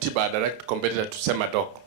MTIBA a direct competitor to Semadoc?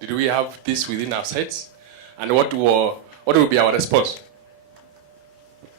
Did we have this within our sites? And what will be our response?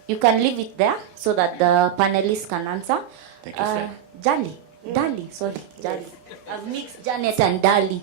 You can leave it there so that the panelists can answer. Thank you, Fred. Dali. Dali, sorry. Dali. I've mixed Janet and Dali.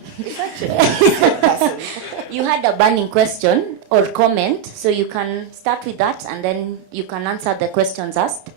You had a burning question or comment, so you can start with that and then you can answer the questions asked.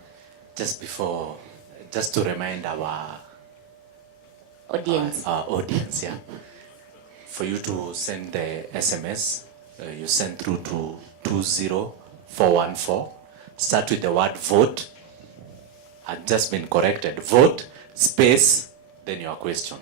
Just to remind our audience. Our audience, yeah. For you to send the SMS, you send through to 20414. Start with the word vote. I've just been corrected. Vote, space, then your question.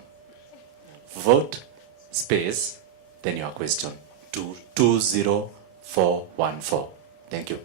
Vote, space, then your question. To 20414. Thank you.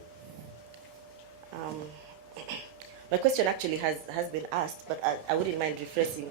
My question actually has been asked, but I wouldn't mind rephrasing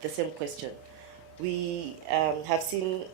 the same question. We have seen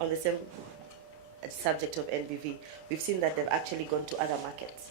on the same subject of NBV, we've seen that they've actually gone to other markets.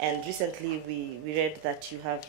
And recently we read that you have,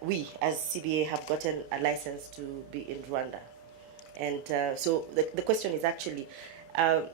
we as CBA have gotten a license to be in Rwanda. And so the question is actually, our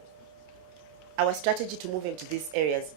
strategy to move into these areas,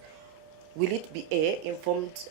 will it be A, informed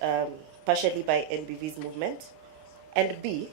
partially by NBV's movement, and B,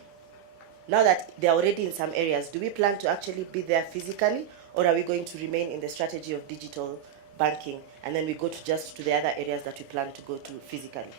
now that they're already in some areas, do we plan to actually be there physically, or are we going to remain in the strategy of digital banking, and then we go to the other areas that we plan to go to physically?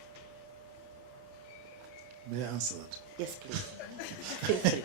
May I answer that? Yes, please. Feel free.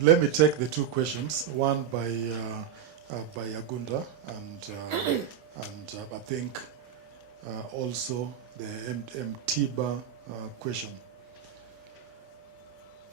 Let me take the two questions, one by Agunda and I think also the MTIBA question.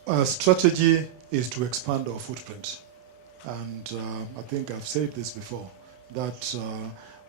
Our strategy is to expand our footprint. And I think I've said this before, that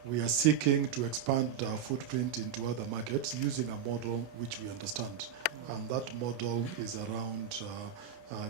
we are seeking to expand our footprint into other markets using a model which we understand. And that model is around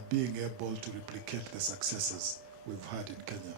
being able to replicate the successes we've had in Kenya.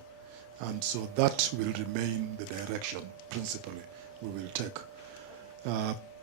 And so that will remain the direction, principally, we will take.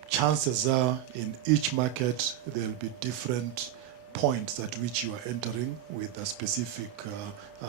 Chances are in each market there will be different points at which you are entering with a specific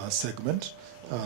segment.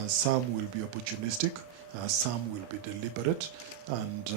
Some will be opportunistic, some will be deliberate, and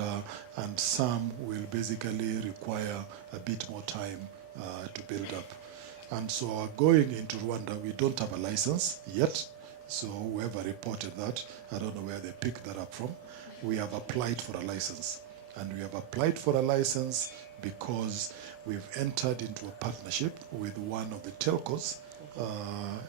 some will basically require a bit more time to build up. And so going into Rwanda, we don't have a license yet. So whoever reported that, I don't know where they picked that up from. We have applied for a license. And we have applied for a license because we've entered into a partnership with one of the telcos,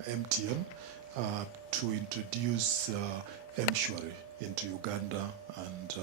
MTN, to introduce M-Shwari into Uganda and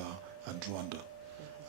Rwanda.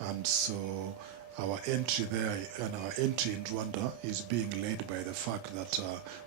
And so our entry there and our entry in Rwanda is being led by the fact that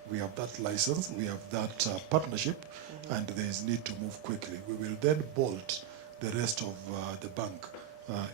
we have that license, we have that partnership, and there is need to move quickly. We will then bolt the rest of the bank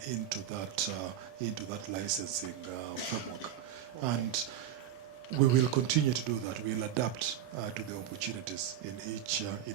into that licensing framework, and we will continue to do that. We'll adapt to the opportunities in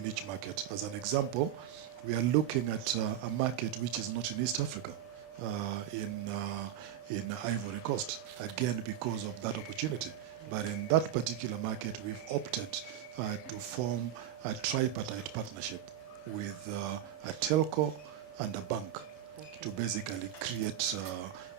each market. As an example, we are looking at a market which is not in East Africa, in Ivory Coast, again because of that opportunity. But in that particular market, we've opted to form a tripartite partnership with a telco and a bank, to basically create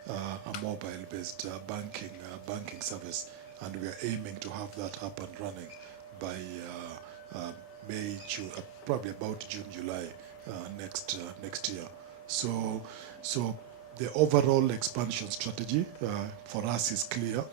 a mobile-based banking service, and we are aiming to have that up and running by May, June, probably about June, July next year. So the overall expansion strategy for us is clear.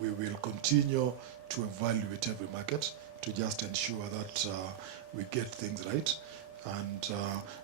We will continue to evaluate every market to just ensure that we get things right,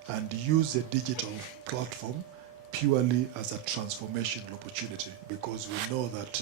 and use a digital platform purely as a transformational opportunity, because we know that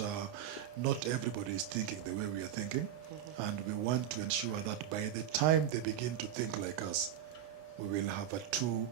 not everybody is thinking the way we are thinking, and we want to ensure that by the time they begin to think like us, we will have a 2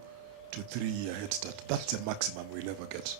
to 3 year head start. That's the maximum we'll ever get.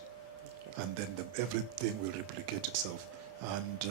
And then everything will replicate itself. And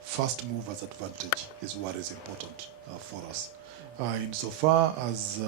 first movers advantage is what is important for us. Insofar as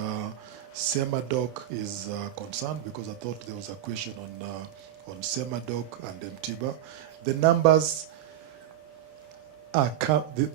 Semadoc is concerned, because I thought there was a question on Semadoc and MTIBA, the numbers The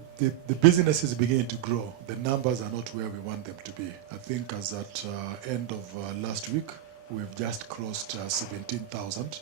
business is beginning to grow. The numbers are not where we want them to be. I think as at end of last week, we've just crossed 17,000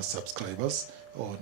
subscribers on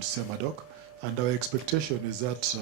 Semadoc, and our expectation is that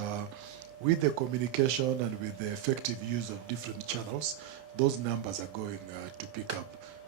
with the communication and with the effective use of different channels, those numbers are going to pick up.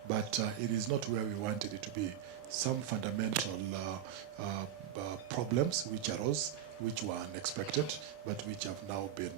But it is not where we wanted it to be. Some fundamental problems which arose, which were unexpected, but which have now been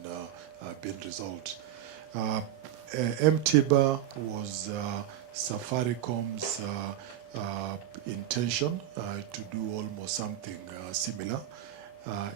resolved. MTIBA was Safaricom's intention to do almost something similar.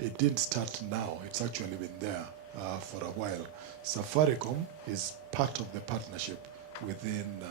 It didn't start now, it's actually been there for a while. Safaricom is part of the partnership within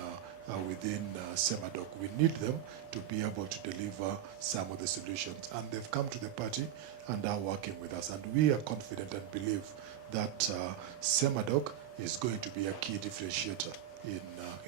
Semadoc. We need them to be able to deliver some of the solutions, and they've come to the party and are working with us, and we are confident and believe that Semadoc is going to be a key differentiator in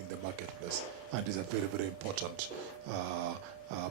the marketplace, and is a very, very important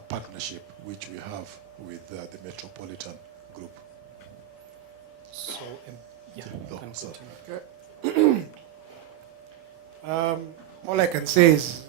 partnership which we have with the Metropolitan Group. So, yeah, No, you can sorry. continue. All I can say is,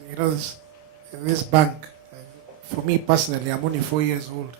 this bank, for me personally, I'm only 4 years old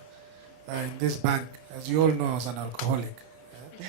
in this bank. As you all know, I was an alcoholic. I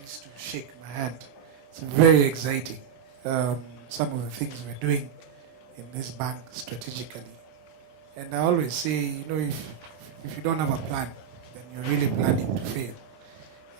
used to shake my hand. It's very exciting. Some of the things we're doing in this bank strategically. And I always say, if you don't have a plan, then you're really planning to fail.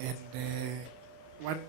And one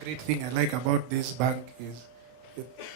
great thing I like about this bank is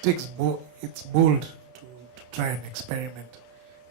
it's bold to try and experiment.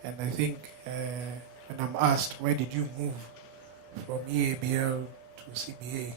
And I think when I'm asked, why did you move from EABL to CBA,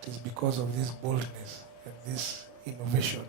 it is because of this boldness and this innovation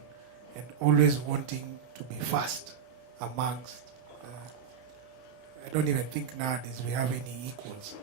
and always wanting to be fast amongst. I don't even think nowadays we have any equals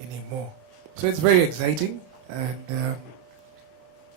anymore. So it's very exciting, and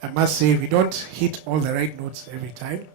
I must say we don't hit all the right notes every time,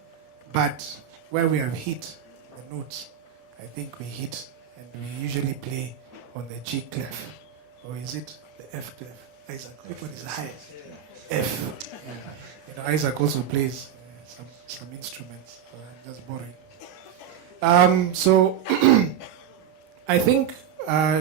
but where we have hit the notes, I think we hit, and we usually play on the G clef, or is it the F clef? Isaac, which one is high? F. Yeah. Isaac also plays some instruments. I'm just borrowing. So I think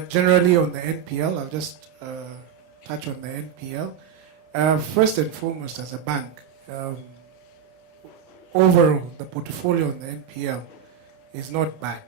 generally on the NPL, I'll just touch on the NPL. First and foremost, as a bank, overall, the portfolio on the NPL is not bad.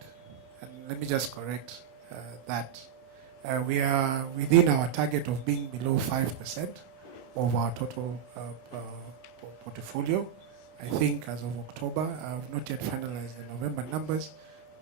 And let me just correct that. We are within our target of being below 5% of our total portfolio. I think as of October, I've not yet finalized the November numbers,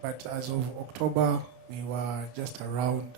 but as of October, we were just around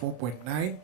4.95,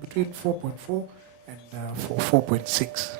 between 4.4 and 4.6.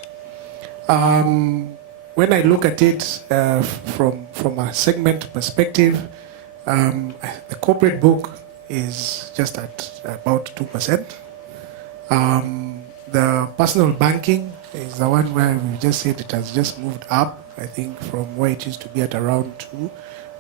When I look at it from a segment perspective, the corporate book is just at about 2%. The personal banking is the one where we just said it has just moved up, I think, from where it used to be at around 2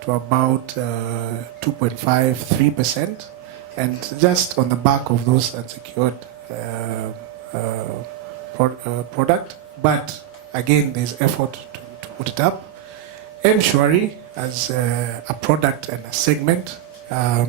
to about 2.5, 3%. And just on the back of those unsecured product. But again, there's effort to put it up. Mshwari as a product and a segment, the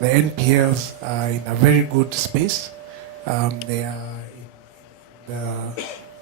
NPLs are in a very good space. They are in the,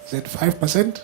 is it 5%?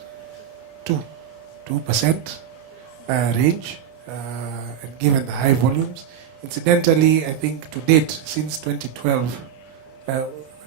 2% range, and given the high volumes. Incidentally, I think to date, since 2012,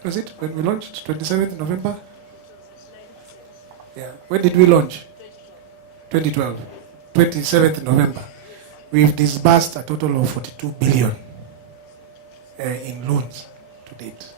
was it when we launched? 27th November? Yeah. When did we launch? 2012. 27th November. We've disbursed a total of 42 billion in loans to date.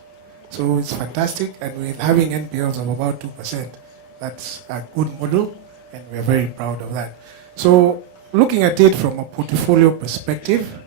So it's fantastic, and with having NPLs of about 2%, that's a good model, and we're very proud of that. So looking at it from a portfolio perspective,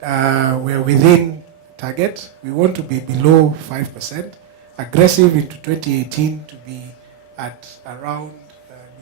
we're within target. We want to be below 5%, aggressive into 2018 to be at around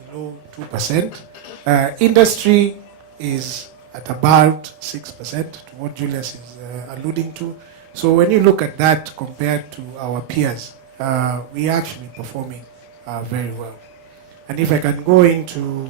below 2%. Industry is at about 6%, to what Julius is alluding to. So when you look at that compared to our peers, we are actually performing very well. And if I can go into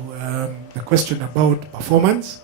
the question about performance,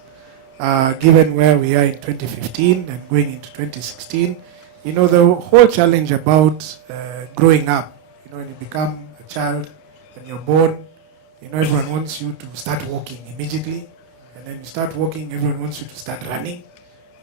given where we are in 2015 and going into 2016, you know, the whole challenge about growing up, you know, when you become a child, when you're born, you know, everyone wants you to start walking immediately. And then you start walking, everyone wants you to start running.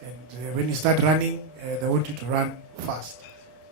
And when you start running, they want you to run fast.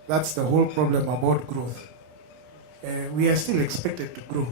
That's the whole problem about growth. We are still expected to grow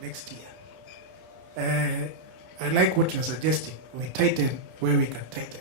next year. I like what you're suggesting. We tighten where we can tighten.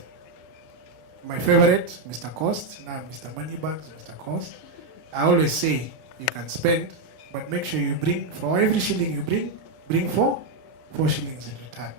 My favorite, Mr. Cost, now Mr. Moneybags, Mr. Cost. I always say you can spend, but make sure you bring, for every shilling you bring four shillings in return.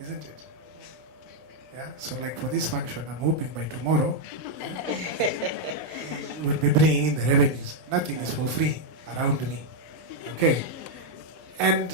Isn't it? Yeah? So like for this function, I'm hoping by tomorrow, we'll be bringing in the revenues. Nothing is for free around me. Okay? And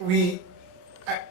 we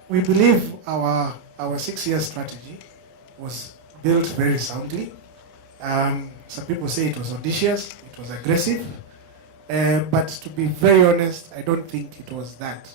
believe our 6-year strategy was built very soundly. Some people say it was audacious, it was aggressive, but to be very honest, I don't think it was that.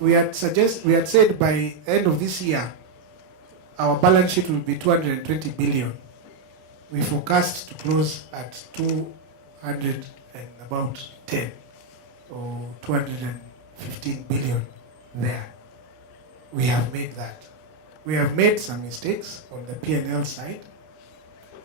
We had said by the end of this year, our balance sheet will be 220 billion. We forecast to close at 210 or 215 billion there. We have made that. We have made some mistakes on the P&L side,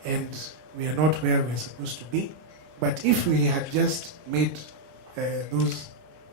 and we are not where we're supposed to be. But if we had just made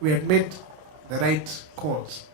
we had made the right calls,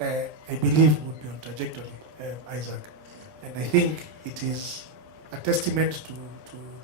I believe we would be on trajectory, Isaac. And I think it is a testament to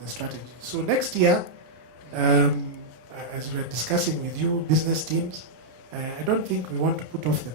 the strategy. So next year, as we're discussing with you, business teams, I don't think we want to put off the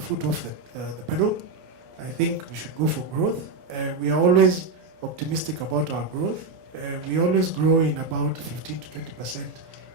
foot off the pedal. I think we should go for growth. We are always optimistic about our growth. We always grow in about 15 to 20%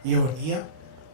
year on year.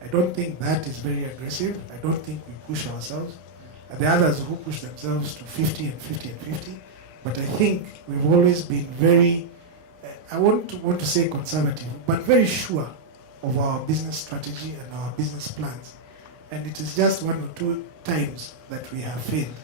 I don't think that is very aggressive. I don't think we push ourselves. The others who push themselves to 50 and 50 and 50. But I think we've always been very, I want to say conservative, but very sure of our business strategy and our business plans. And it is just 1 or 2 times that we have failed.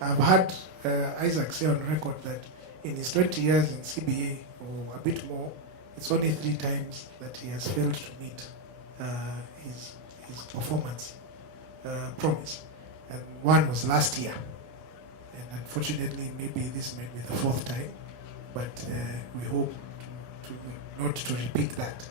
I've had Isaac say on record that in his 20 years in CBA, or a bit more, it's only 3 times that he has failed to meet his performance promise. And one was last year. And unfortunately, maybe this may be the 4th time, but we hope not to repeat that.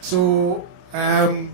So I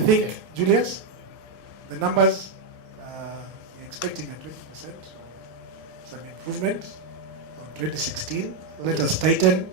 think, Julius, the numbers, we're expecting a 20%, some improvement on 2016. Let us tighten,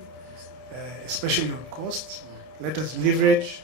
especially on costs. Let us leverage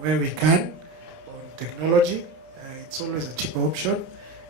where we can on technology. It's always a cheaper option.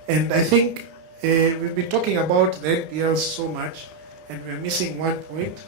And I think we've been talking about the NPLs so much, and we're missing one point.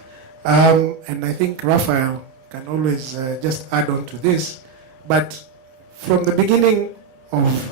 And I think Raphael can always just add on to this. But from the beginning of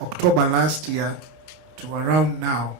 October last year to around now,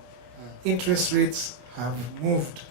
interest rates have moved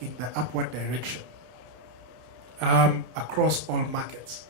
in the upward direction across all markets.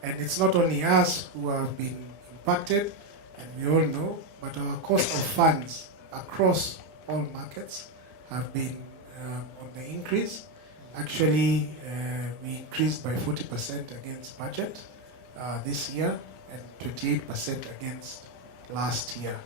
And it's not only us who have been impacted, and we all know, but our cost of funds across all markets have been on the increase. Actually, we increased by 40% against budget this year and 28% against last year.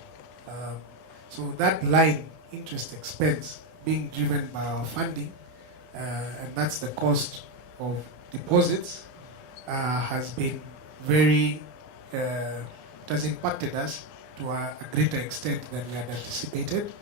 So that line, interest expense, being driven by our funding, and that's the cost of deposits, has been very, it has impacted us to a greater extent than we had anticipated,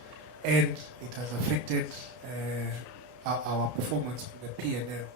and it has affected our performance with the P&L.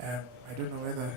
I don't know whether,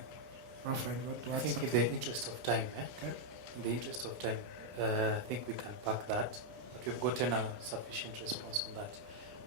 Raphael, you want to add something? In the interest of time, Okay. in the interest of time, I think we can park that, but we've gotten a sufficient response on that.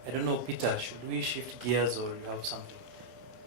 I don't know, Peter, should we shift gears or you have something?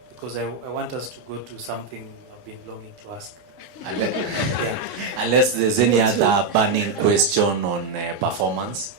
Because I want us to go to something I've been longing to ask. Unless there's any other burning question on performance.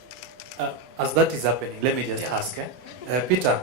As that is happening, let me just ask. Peter,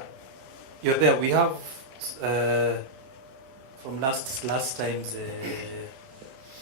You're there. We have from last time's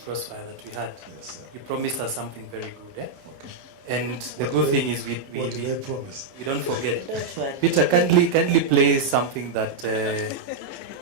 Crossfire that we had. Yes, sir. You promised us something very good, eh? Okay. And the good thing is What did I promise? we don't forget. Don't worry. Peter, kindly play something that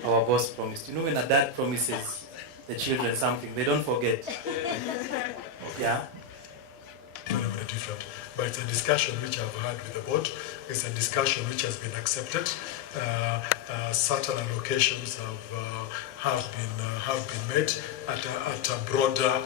our boss promised. You know, when a dad promises the children something, they don't forget. Yeah. Very, very different. But it's a discussion which I've had with the board. It's a discussion which has been accepted. Certain allocations have been made at a broader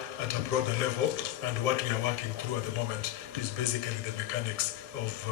level, and what we are working through at the moment is basically the mechanics of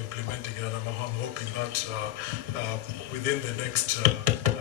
implementing it. And I'm hoping that within the next 2 to 3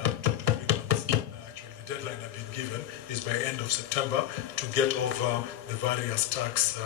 months, actually the deadline I've been given is by end of September to get over the various tax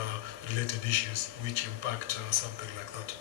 related issues which impact something like that.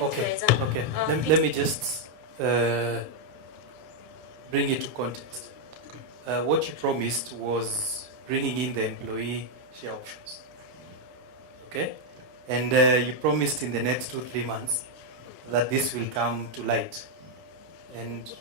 Okay. Okay. Let me just bring it to context. What you promised was bringing in the employee share options. Okay? And you promised in the next 2-3 months that this will come to light. And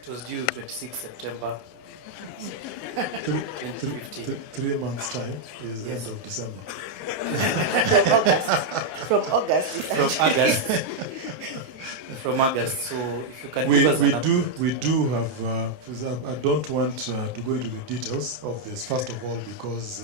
it was due 26 September 2015. 3 months time is Yes. end of December. From August. From August. So if you can give us an update. We do have. I don't want to go into the details of this. First of all, because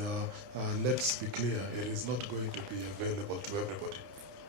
let's be clear, it is not going to be available to everybody.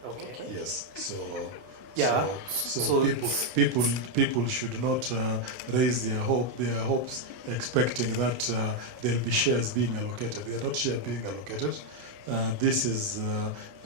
Okay. Yes. So. Yeah. So people should not raise their hopes expecting that there'll be shares being allocated. They are not shares being allocated. This is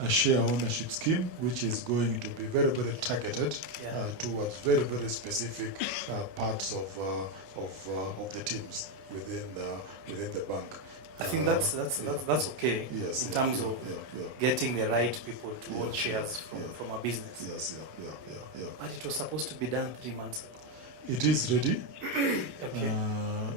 a share ownership scheme which is going to be very, very targeted towards very, very specific parts of the teams within the bank. I think that's okay. Yes, in terms of getting the right people to own shares from a business. Yes, yeah. But it was supposed to be done 3 months ago. It is ready. Okay.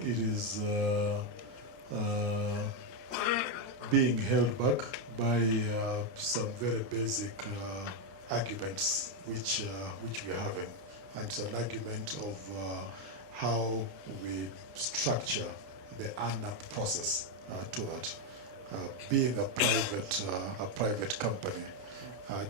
It is being held back by some very basic arguments which we are having. And it's an argument of how we structure the ANAP process to that. Being a private company,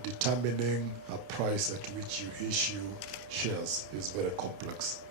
determining a price at which you issue shares is very complex.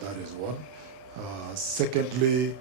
That is one. Secondly,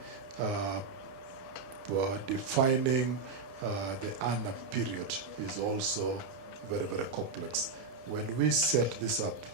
defining the ANAP period is also very, very complex. When we set this up,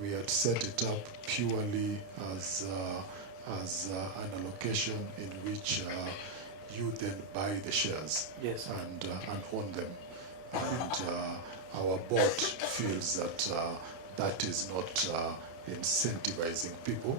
we had set it up purely as an allocation in which you then buy the shares and own them. And our board feels that that is not incentivizing people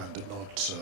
and not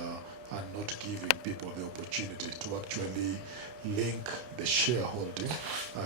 giving people the opportunity to actually link the shareholding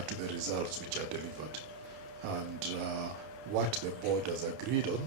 to the results which are delivered. And what the board has agreed on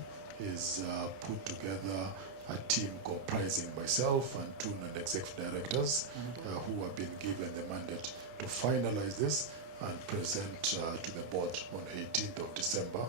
is put together a team comprising myself and 2 non-executive directors who have been given the mandate to finalize this and present to the board on 18th of December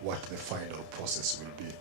what the final process will be.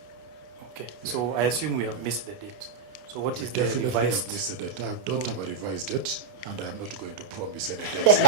Okay. So I assume we have missed the date. So what is the Definitely revised? have missed it. I don't have a revised date, and I'm not going to promise any dates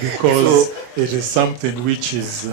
because it is something which is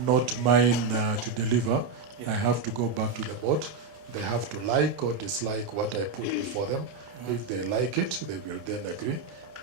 not mine to deliver. I have to go back to the board. They have to like or dislike what I put before them. If they like it, they will then agree.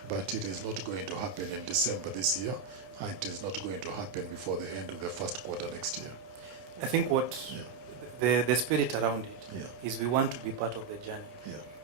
But it is not going to happen in December this year, and it is not going to happen before the end of the first quarter next year. I think what the spirit around it is we want to be part of the journey.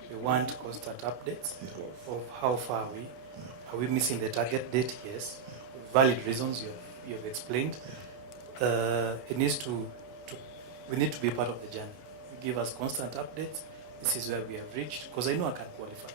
We want constant updates of how far are we. Are we missing the target date? Yes. Valid reasons you have explained. It needs we need to be part of the journey. You give us constant updates. This is where we have reached. Because I know I can qualify.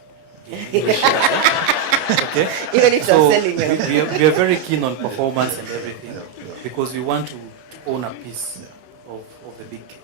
Okay. Even if So they're selling them. we are very keen on performance and everything because we want to own a piece of the big cake.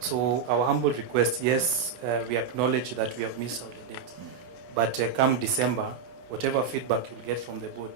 So our humble request, yes, we acknowledge that we have missed out the date. But come December, whatever feedback you'll get from the board,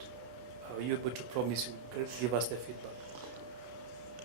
are you able to promise you give us the feedback?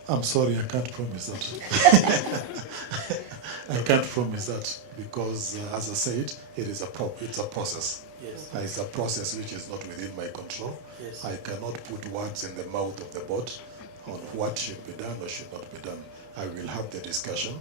I'm sorry, I can't promise that. I can't promise that because, as I said, it's a process. Yes. It's a process which is not within my control. Yes. I cannot put words in the mouth of the board on what should be done or should not be done. I will have the discussion.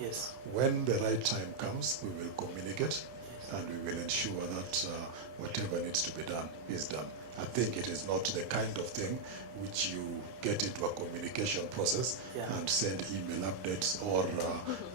Yes. When the right time comes, we will communicate and we will ensure that whatever needs to be done is done. I think it is not the kind of thing which you get into a communication process and send email updates or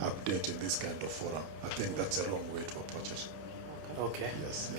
update in this kind of forum. I think that's a wrong way to approach it. Okay. Yes.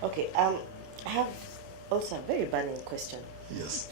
Okay. I have also a very burning question. Yes.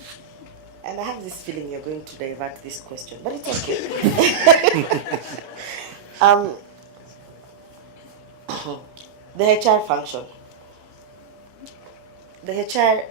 And I have this feeling you're going to divert this question, but it's okay. The HR function. The HR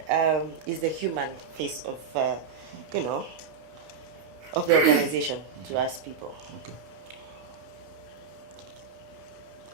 is the human face of, of the organization to us people. Okay.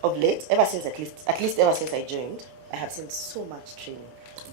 Of late, at least ever since I joined, I have seen so much training,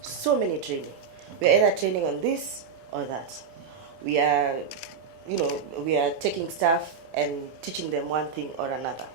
so many training. We're either training on this or that. We are taking staff and teaching them one thing or another.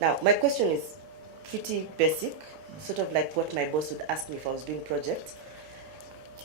Now, my question is pretty basic, sort of like what my boss would ask me if I was doing projects.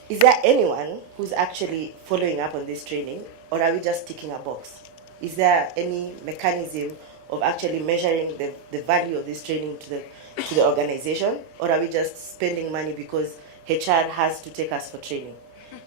Is there anyone who's actually following up on this training, or are we just ticking a box? Is there any mechanism of actually measuring the value of this training to the organization, or are we just spending money because HR has to take us for training?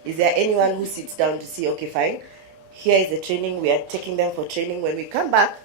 Is there anyone who sits down to see, okay, fine, here is the training, we are taking them for training. When we come back,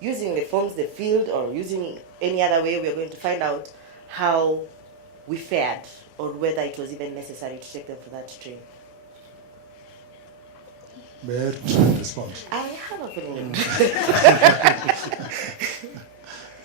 using the forms they filled or using any other way, we are going to find out how we fared or whether it was even necessary to take them for that training. May I respond? I have a feeling.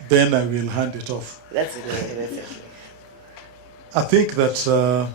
Then I will hand it off. That's it. I think that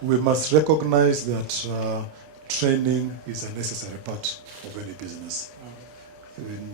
we must recognize that training is a necessary part of any business.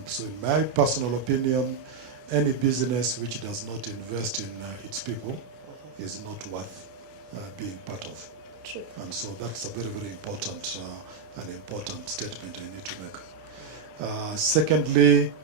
So in my personal opinion, any business which does not invest in its people is not worth being part of. True. And so that's a very, very important statement I need to make. Secondly,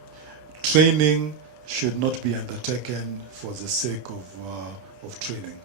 training should not be undertaken for the sake of training.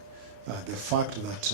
The fact that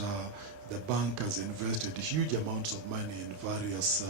the bank has invested huge amounts of money in various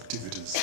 activities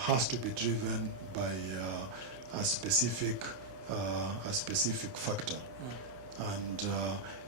has to be driven by a specific factor, and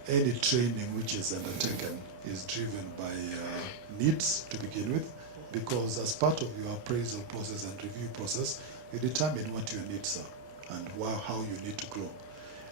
any training which is undertaken is driven by needs to begin with, because as part of your appraisal process and review process, you determine what your needs are and how you need to grow.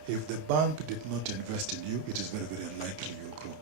If the bank did not invest in you, it is very, very unlikely you'll grow.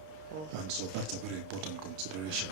And so that's a very important consideration.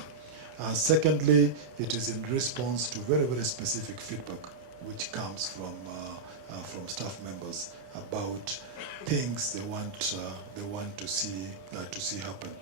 Secondly, it is in response to very, very specific feedback which comes from staff members about things they want to see happen.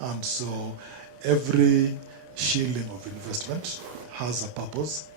And so every shilling of investment has a purpose,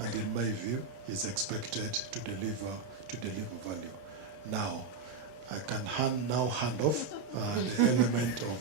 and in my view is expected to deliver value. Now, I can hand off the element of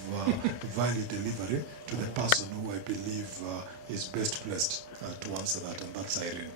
value delivery to the person who I believe is best placed to answer that, and that's Irene.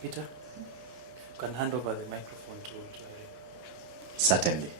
Peter, you can hand over the microphone to Irene. Certainly.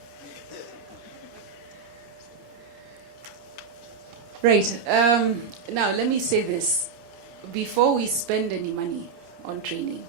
Right. Now, let me say this. Before we spend any money on training,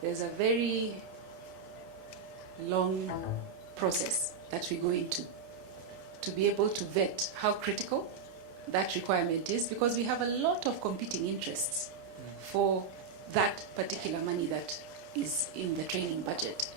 there's a very long process that we go into to be able to vet how critical that requirement is, because we have a lot of competing interests for that particular money that is in the training budget.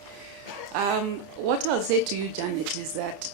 What I'll say to you, Janet, is that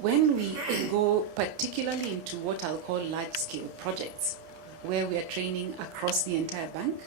when we go particularly into what I'll call large-scale projects, where we are training across the entire bank,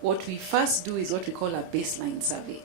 what we first do is what we call a baseline survey.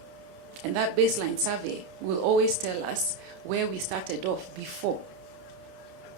And that baseline survey will always tell us where we started off before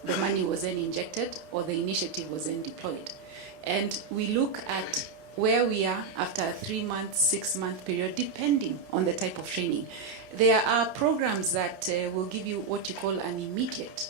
the money was then injected or the initiative was then deployed. And we look at where we are after a 3-month, 6-month period, depending on the type of training. There are programs that will give you what you call an immediate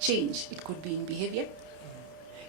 change. It could be in behavior,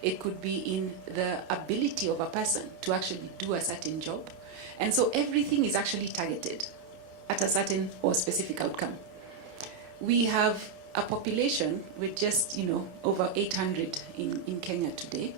It could be in the ability of a person to actually do a certain job. And so everything is actually targeted at a certain or specific outcome. We have a population with just, over 800 in Kenya today.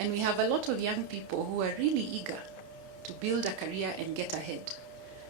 And we have a lot of young people who are really eager to build a career and get ahead.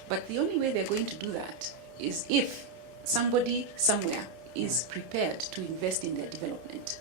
But the only way they're going to do that is if somebody somewhere is prepared to invest in their development.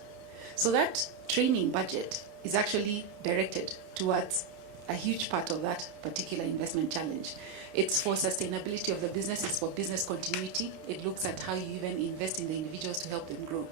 So that training budget is actually directed towards a huge part of that particular investment challenge. It's for sustainability of the business, it's for business continuity. It looks at how you even invest in the individuals to help them grow.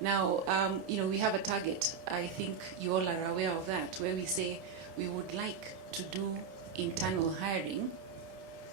Now, we have a target, I think you all are aware of that, where we say we would like to do internal hiring,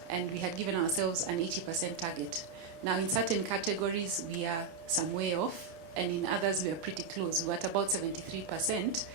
and we had given ourselves an 80% target. Now, in certain categories, we are some way off, and in others, we are pretty close. We're at about 73%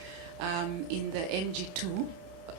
in the MG2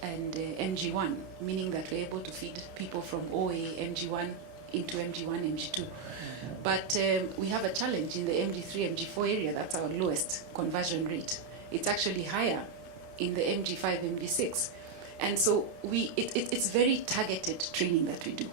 and MG1, meaning that we're able to feed people from OA, MG1 into MG1, MG2. But we have a challenge in the MG3, MG4 area. That's our lowest conversion rate. It's actually higher in the MG5, MG6. And so it's very targeted training that we do.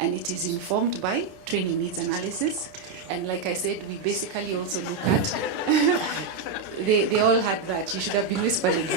And it is informed by training needs analysis. And like I said, we basically also look at... they all had that. You should have been whispering.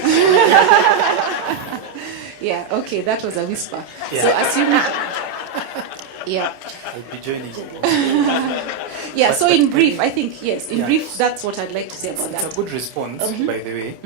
Yeah, okay, that was a whisper. Yeah. So assuming... Yeah. I'll be joining. Yeah, But- so but in I brief, think- I think, yes, in Yeah. brief, that's what I'd like to say about It's that. a good response, by the way.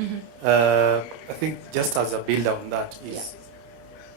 I think just as a build on that is,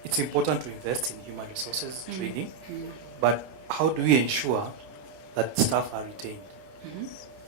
it's important to invest in human resources training, but how do we ensure that staff are retained?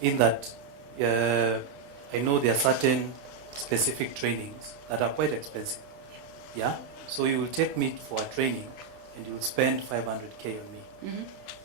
In that, I know there are certain specific trainings that are quite expensive. Yeah, so you will take me for a training, and you will spend 500K on me,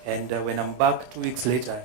and when I'm back 2 weeks later,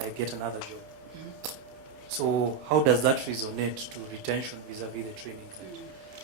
I get another job. So how does that resonate to retention vis-a-vis the trainings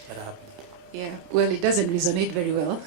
that are happening? Yeah, well, it doesn't resonate very well.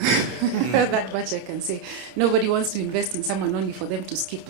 That much I can say. Nobody wants to invest in someone only for them to skip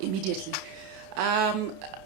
immediately.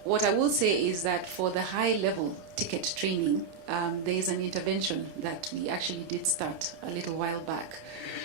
What I will say is that for the high-level ticket training, there is an intervention that we actually did start a little while back,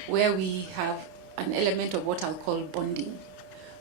where we have an element of what I'll call bonding.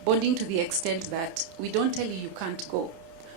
Bonding to the extent that we don't tell you can't go,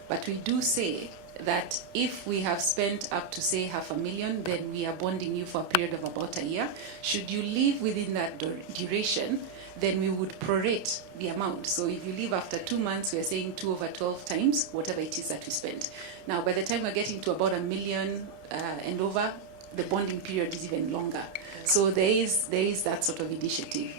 but we do say that if we have spent up to, say, $500,000, then we are bonding you for a period of about a year. Should you leave within that duration, then we would prorate the amount. So if you leave after 2 months, we're saying 2 over 12 times whatever it is that we spent. Now, by the time we're getting to about $1 million and over, the bonding period is even longer. So there is that sort of initiative.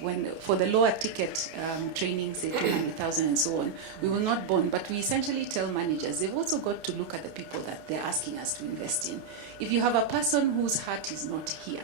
When for the lower ticket training, say 200,000 and so on, we will not bond, but we essentially tell managers they've also got to look at the people that they're asking us to invest in. If you have a person whose heart is not here,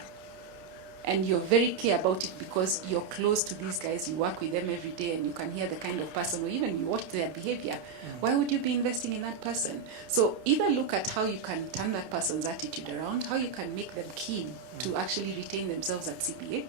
and you're very clear about it because you're close to these guys, you work with them every day, and you can hear the kind of person, or even you watch their behavior, why would you be investing in that person? So either look at how you can turn that person's attitude around, how you can make them keen to actually retain themselves at CBA,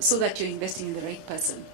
so that you're investing in the right person.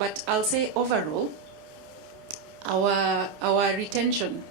But I'll say overall, our retention,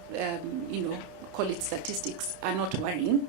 call it statistics, are not worrying.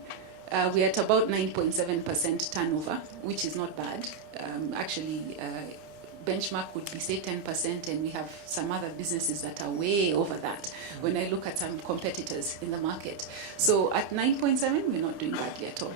We're at about 9.7% turnover, which is not bad. Benchmark would be, say, 10%, and we have some other businesses that are way over that when I look at some competitors in the market. So at 9.7, we're not doing badly at all.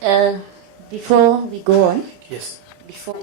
Yeah. Before we go on, Yes.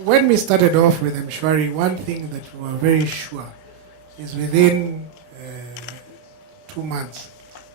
When we started off with Mshwari, one thing that we were very sure is within 2 months,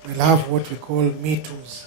we'll have what we call Me Too's.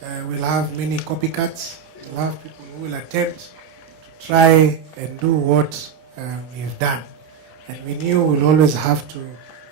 We'll have many copycats. We'll have people who will attempt to try and do what we've done. And we knew we'll always have to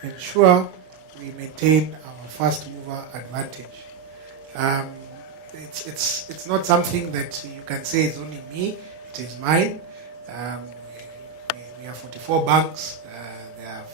ensure we maintain our first mover advantage. It's not something that you can say it's only me, it is mine. We have 44 banks, there are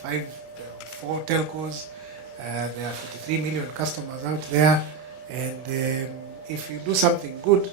4 telcos, there are 43 million customers out there, and if you do something good,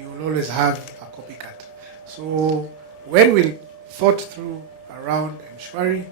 you will always have a copycat. So when we thought through around Mshwari,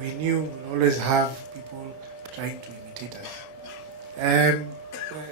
we knew we'll always have people trying to imitate us.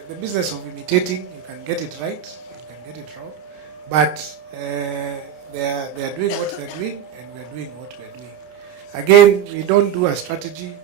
The business of imitating, you can get it right, you can get it wrong, but they are doing what they're doing, and we're doing what we're doing. Again, we don't do a strategy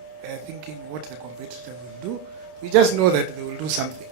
thinking what the competitor will do. We just know that they will do something.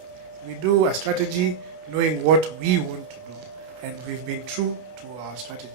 We do a strategy knowing what we want to do, and we've been true to our strategy.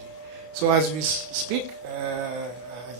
So as we speak, as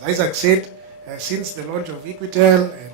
Isaac said, since the launch of Equitel and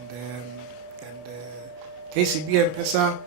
KCB and PESA,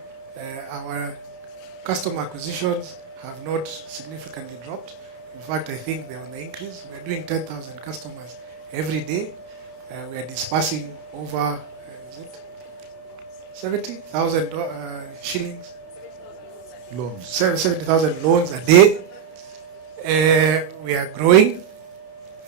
our customer acquisitions have not significantly dropped. In fact, I think they're on the increase. We're doing 10,000 customers every day. We are dispersing over, 70,000 shillings? Loans. 70,000 loans a day. We are growing.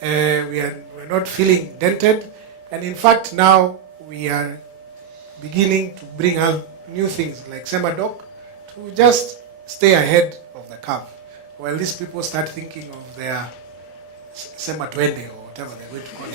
We're not feeling dented. And in fact, now we are beginning to bring out new things like SemaDoc to just stay ahead of the curve. While these people start thinking of their Sema-Twende or whatever they're going to call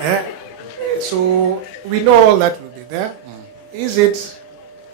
it. So we know all that will be there.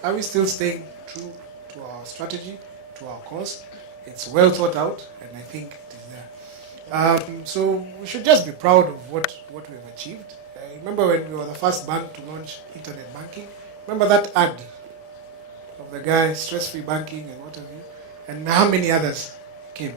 Are we still staying true to our strategy, to our course? It's well thought out, and I think it is there. So we should just be proud of what we've achieved. Remember when we were the first bank to launch internet banking? Remember that ad of the guy, stress-free banking and what have you? And how many others came?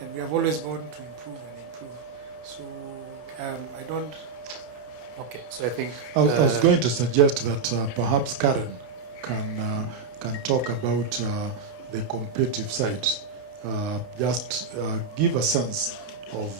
And we have always gone to improve and improve. So I don't... Okay, so I think... I was going to suggest that perhaps Karen can talk about the competitive side. Just give a sense of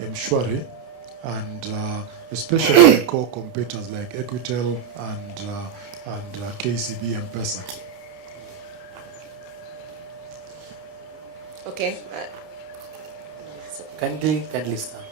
M-Shwari and especially the core competitors like Equitel and KCB and PESA. Okay. Kindly stand.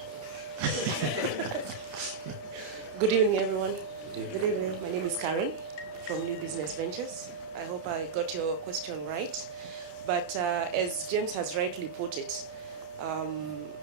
Good evening, everyone. Good evening. My name is Karen from New Business Ventures. I hope I got your question right. But as James has rightly put it,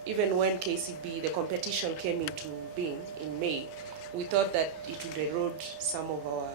even when KCB, the competition came into being in May, we thought that it would erode some of our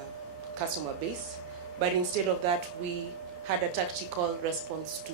customer base. But instead of that, we had a tactical response to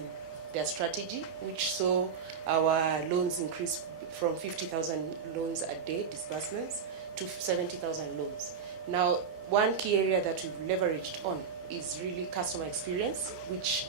their strategy, which saw our loans increase from 50,000 loans a day disbursements to 70,000 loans. Now, one key area that we've leveraged on is really customer experience, which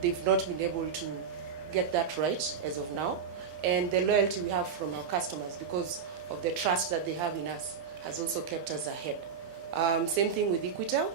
they've not been able to get that right as of now. And the loyalty we have from our customers because of the trust that they have in us has also kept us ahead. Same thing with Equitel,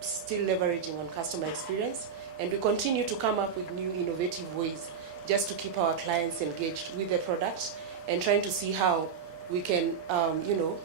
still leveraging on customer experience. And we continue to come up with new innovative ways just to keep our clients engaged with the product and trying to see how we can,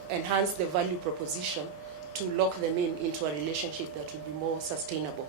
enhance the value proposition to lock them into a relationship that will be more sustainable.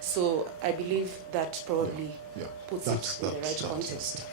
So I believe that probably puts it in the right context.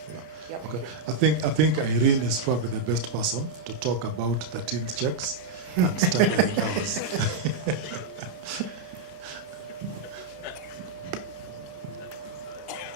Yeah. Okay. I think Irene is probably the best person to talk about the team's checks and staggering hours.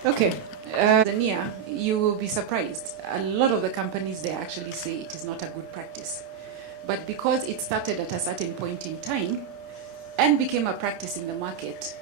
Okay. Tanzania, you will be surprised. A lot of the companies there actually say it is not a good practice. But because it started at a certain point in time and became a practice in the market,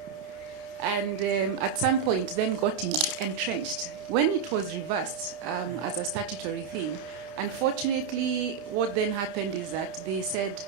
and at some point then got entrenched, when it was reversed as a statutory thing, unfortunately what then happened is that they said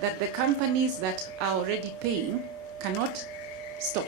that the companies that are already paying cannot stop.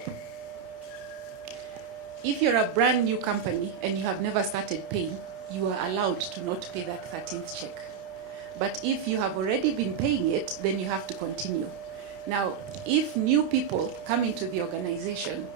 If you're a brand new company and you have never started paying, you are allowed to not pay that 13th check. But if you have already been paying it, then you have to continue. Now, if new people come into the organization,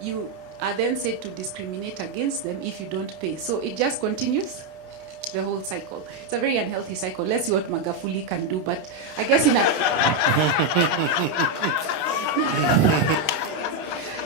you are then said to discriminate against them if you don't pay. So it just continues the whole cycle. It's a very unhealthy cycle. Let's see what Magafuli can do, but I guess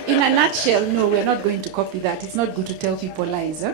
in a nutshell, no, we're not going to copy that. It's not good to tell people lies.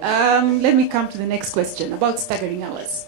Let me come to the next question about staggering hours.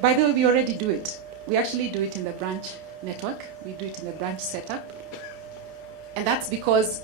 By the way, we already do it. We actually do it in the branch network. We do it in the branch setup. And that's because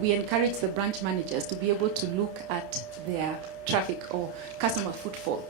we encourage the branch managers to be able to look at their traffic or customer footfall.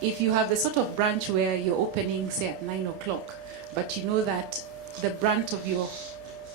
If you have the sort of branch where you're opening, say, at 9 o'clock, but you know that the brunt of your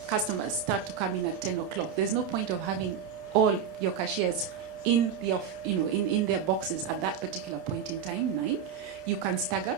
customers start to come in at 10 o'clock, there's no point of having all your cashiers in their boxes at that particular point in time, 9. You can stagger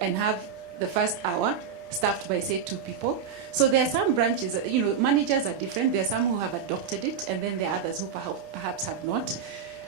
and have the first hour staffed by, say, 2 people. So there are some branches, managers are different. There are some who have adopted it, and then there are others who perhaps have not.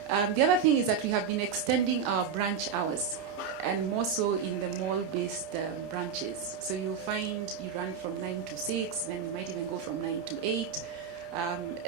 The other thing is that we have been extending our branch hours, and more so in the mall-based branches. So you'll find you run from 9 to 6, then you might even go from 9 to 8.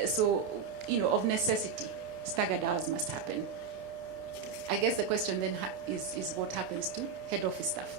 So, of necessity, staggered hours must happen. I guess the question then is what happens to head office staff?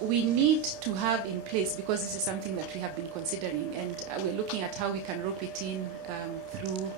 We need to have in place, because this is something that we have been considering, and we're looking at how we can rope it in through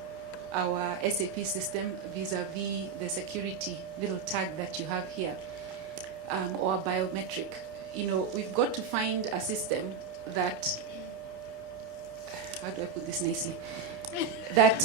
our SAP system vis-a-vis the security little tag that you have here, or biometric. We've got to find a system that, how do I put this nicely, that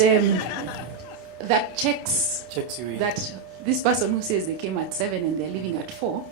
that checks you in. that this person who says they came at 7 and they're leaving at 4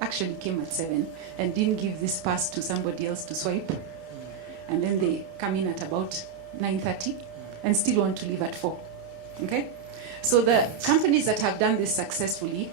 actually came at 7 and didn't give this pass to somebody else to swipe, and then they come in at about 9:30 and still want to leave at 4. Okay? So the companies that have done this successfully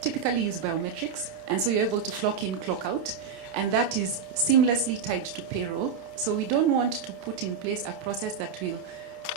typically use biometrics, and so you're able to clock in, clock out, and that is seamlessly tied to payroll. So we don't want to put in place a process that will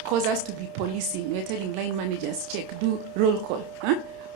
cause us to be policing. We're telling line managers, check, do roll call.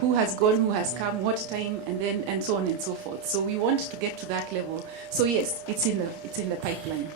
Who has gone, who has come, what time, and so on and so forth. So we want to get to that level. So yes, it's in the pipeline.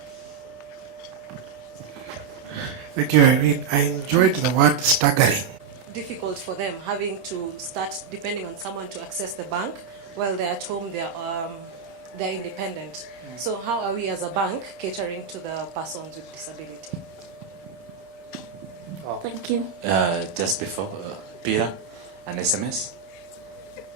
Thank you, Irene. I enjoyed the word staggering. Difficult for them having to start depending on someone to access the bank while they're at home. They're independent. So how are we as a bank catering to the persons with disability? Thank you. Just before, Peter, an SMS.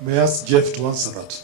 May I ask Jeff to answer that?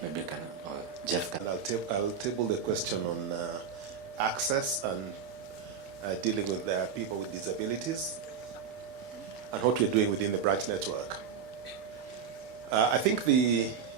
Maybe I can, or Jeff can. And I'll table the question on access and dealing with people with disabilities and what we're doing within the branch network. I think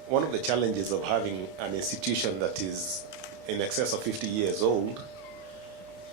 one of the challenges of having an institution that is in excess of 50 years old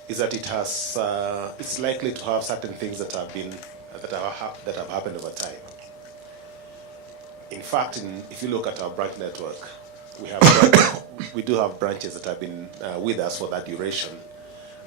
is that it's likely to have certain things that have happened over time. In fact, if you look at our branch network, we do have branches that have been with us for that duration.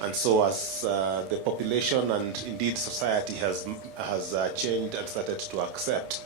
And so as the population and indeed society has changed and started to accept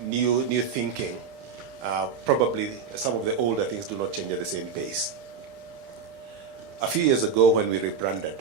new thinking, probably some of the older things do not change at the same pace. A few years ago when we rebranded,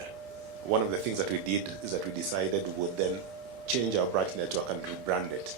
one of the things that we did is that we decided we would then change our branch network and rebrand it.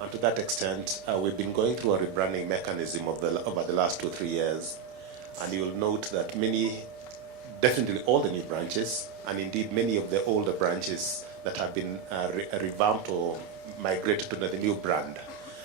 And to that extent, we've been going through a rebranding mechanism over the last 2 or 3 years. And you'll note that definitely all the new branches, and indeed many of the older branches that have been revamped or migrated to the new brand,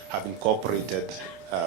have incorporated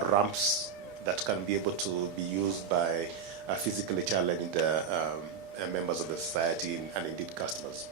ramps that can be able to be used by physically challenged members of the society and indeed customers.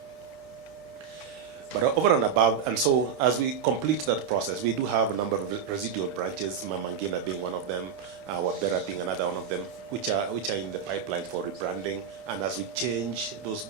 But over and above, and so as we complete that process, we do have a number of residual branches, Mamangina being one of them, Wabera being another one of them, which are in the pipeline for rebranding. And as we change those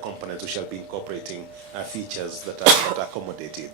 components, we shall be incorporating features that are accommodative.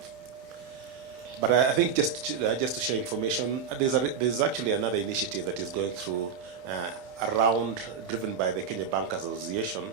But I think just to share information, there's actually another initiative that is going through driven by the Kenya Bankers Association,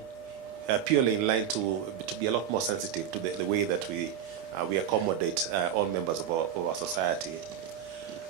purely in line to be a lot more sensitive to the way that we accommodate all members of our society.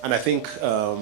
And I think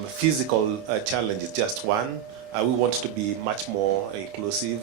physical challenge is just one. We want to be much more inclusive.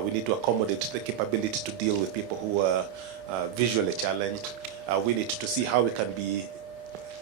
We need to accommodate the capability to deal with people who are visually challenged. We need to see how we can be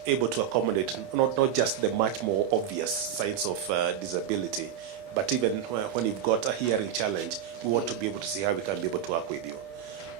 able to accommodate not just the much more obvious signs of disability, but even when you've got a hearing challenge, we want to be able to see how we can be able to work with you.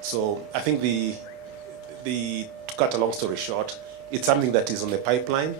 So I think to cut a long story short, it's something that is on the pipeline.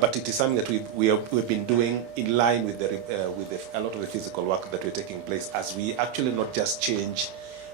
but it is something that we've been doing in line with a lot of the physical work that we're taking place, as we actually not just change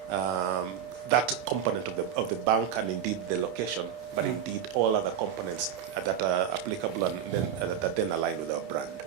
that component of the bank and indeed the location, but indeed all other components that are applicable and then, that then align with our brand.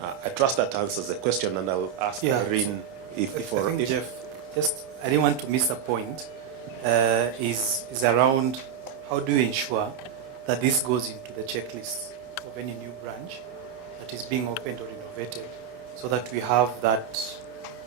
I trust that answers the question, and I'll ask Irene if Jeff, just I didn't want to miss a point. Is around how do you ensure that this goes into the checklist of any new branch that is being opened or innovated, so that we have that.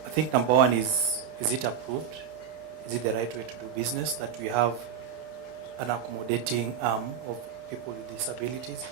I think number one is it approved? Is it the right way to do business? That we have an accommodating arm of people with disabilities?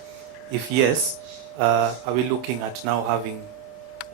If yes, are we looking at now having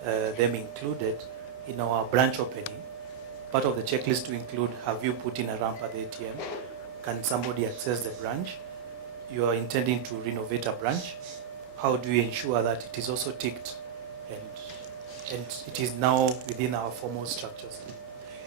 them included in our branch opening? Part of the checklist to include, have you put in a ramp at the ATM? Can somebody access the branch? You are intending to renovate a branch. How do you ensure that it is also ticked and it is now within our formal structures?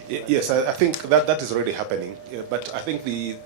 Yes, I think that is already happening. But I think the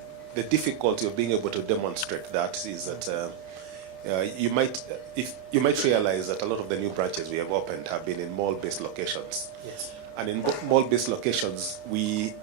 difficulty of being able to demonstrate that is that you might realize that a lot of the new branches we have opened have been in mall-based locations. Yes. And in mall-based locations, we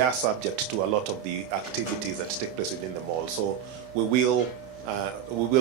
are subject to a lot of the activities that take place within the mall. So we will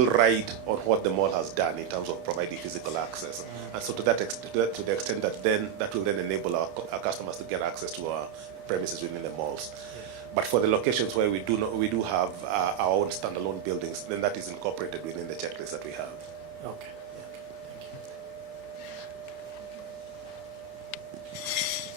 ride on what the mall has done in terms of providing physical access. And so to the extent that that will then enable our customers to get access to our premises within the malls. But for the locations where we do have our own standalone buildings, then that is incorporated within the checklist that we have. Okay.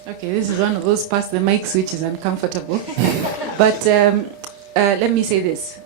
Okay, this is one of those pass the mic which is uncomfortable. But let me say this.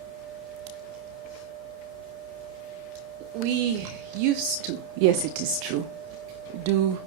We used to, yes, it is true, do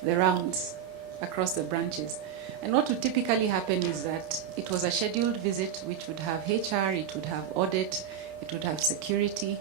the rounds across the branches. And what would typically happen is that it was a scheduled visit which would have HR, it would have audit, it would have security,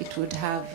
it would have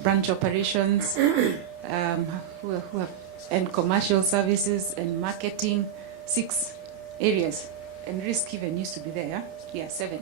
branch operations, and commercial services and marketing, 6 areas. And risk even used to be there, yeah, 7.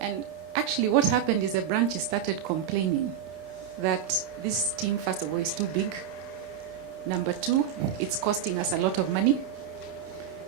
And actually what happened is the branches started complaining that this team, first of all, is too big. Number 2, it's costing us a lot of money.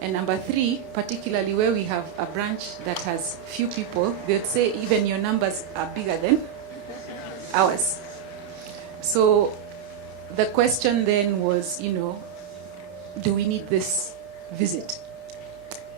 And number 3, particularly where we have a branch that has few people, they'd say even your numbers are bigger than ours. So the question then was, do we need this visit?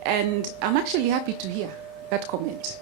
And I'm actually happy to hear that comment,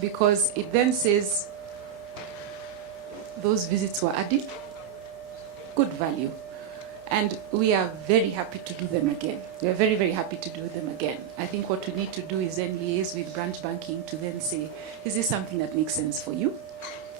because it then says those visits were adding good value. And we are very happy to do them again. We are very, very happy to do them again. I think what we need to do is then liaise with branch banking to then say, is this something that makes sense for you?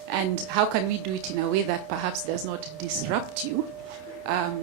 And how can we do it in a way that perhaps does not disrupt you?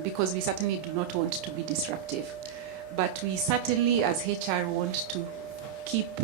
Because we certainly do not want to be disruptive. But we certainly, as HR, want to keep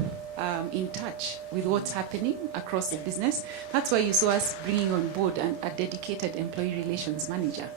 in touch with what's happening across the business. That's why you saw us bringing on board a dedicated employee relations manager.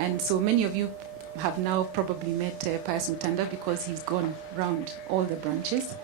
And so many of you have now probably met Pius Mutanda because he's gone round all the branches.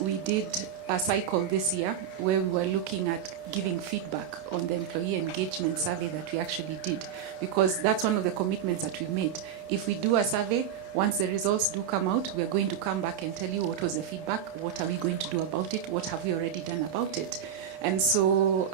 We did a cycle this year where we were looking at giving feedback on the employee engagement survey that we actually did, because that's one of the commitments that we made. If we do a survey, once the results do come out, we are going to come back and tell you what was the feedback, what are we going to do about it, what have we already done about it. And so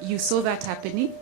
you saw that happening.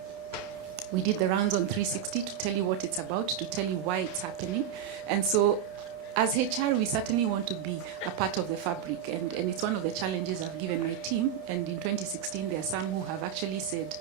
We did the rounds on 360 to tell you what it's about, to tell you why it's happening. And so as HR, we certainly want to be a part of the fabric. And it's one of the challenges I've given my team. And in 2016, there are some who have actually said,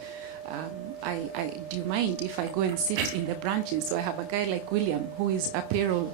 do you mind if I go and sit in the branches? So I have a guy like William, who is a payroll,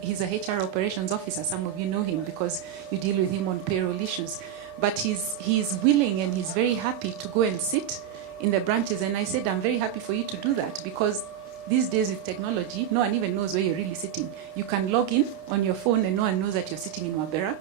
he's a HR operations officer. Some of you know him because you deal with him on payroll issues. But he's willing and he's very happy to go and sit in the branches. And I said, I'm very happy for you to do that, because these days with technology, no one even knows where you're really sitting. You can log in on your phone and no one knows that you're sitting in Wabera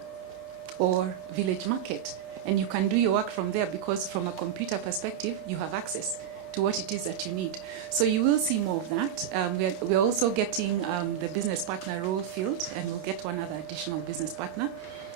or Village Market. And you can do your work from there, because from a computer perspective, you have access to what it is that you need. So you will see more of that. We're also getting the business partner role filled, and we'll get one other additional business partner.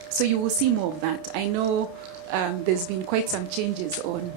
So you will see more of that. I know there's been quite some changes on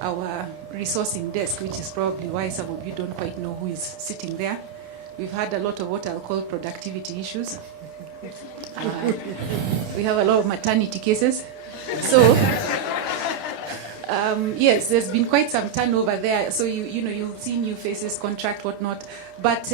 our resourcing desk, which is probably why some of you don't quite know who is sitting there. We've had a lot of what I'll call productivity issues. We have a lot of maternity cases. So, yes, there's been quite some turnover there. So, you'll see new faces, contract, whatnot. But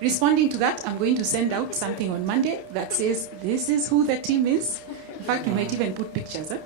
responding to that, I'm going to send out something on Monday that says, this is who the team is. In fact, you might even put pictures. Huh?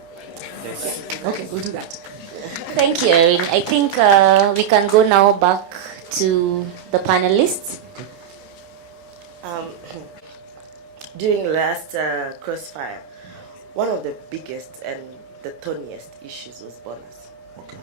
Yes. Okay, we'll do that. Thank you, Erin. I think we can go now back to the panelists. During last Crossfire, one of the biggest and the thorniest issues was bonus. Okay.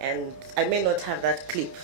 And I may not have that clip,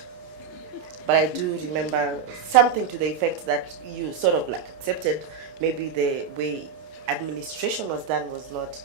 but I do remember something to the effect that you sort of like accepted maybe the way administration was done was not,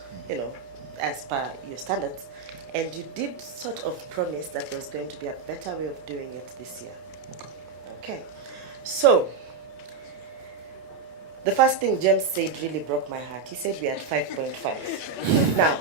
as per your standards. And you did sort of promise that there was going to be a better way of doing it this year. Okay. So, the first thing James said really broke my heart. He said we had 5.5. Now,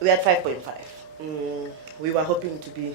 we had 5.5. We were hoping to be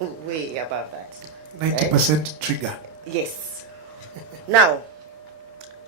way above that. 90% right? Trigger. Yes. Now,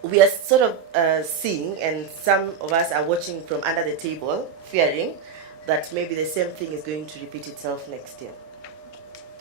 we are sort of seeing, and some of us are watching from under the table, fearing that maybe the same thing is going to repeat itself next year.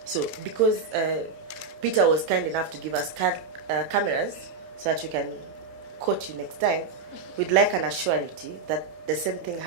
So, because Peter was kind enough to give us cameras so that we can coach you next time, we'd like an assurity that the same thing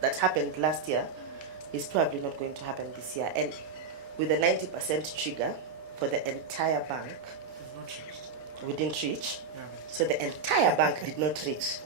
that happened last year is probably not going to happen this year. And with a 90% trigger for the entire bank, we didn't reach. So the entire bank did not reach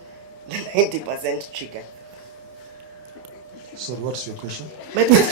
the 90% trigger. So what's your question? Are we going to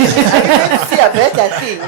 see a better thing?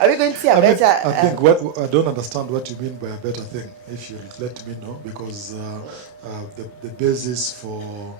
Are we going to see a better... I think I don't understand what you mean by a better thing, if you let me know, because the basis for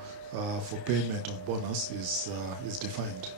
payment of bonus is defined.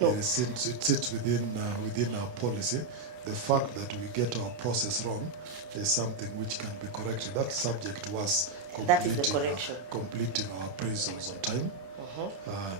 No. It sits within our policy. The fact that we get our process wrong is something which can be corrected. That's subject to us completing our appraisals on time.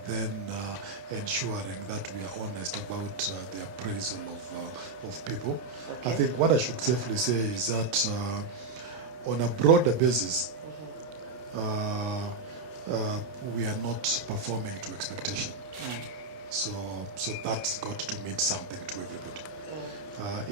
Then ensuring that we are honest about the appraisal of people. Okay. I think what I should safely say is that on a broader basis, we are not performing to expectation. So that's got to mean something to everybody.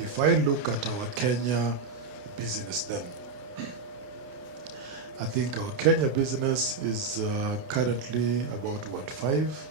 If I look at our Kenya business then, I think our Kenya business is currently about 5.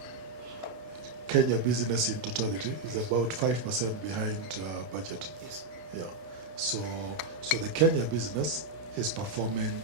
Kenya business in totality is about 5% behind budget. Yes. Yeah. So the Kenya business is performing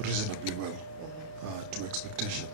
reasonably well to expectation.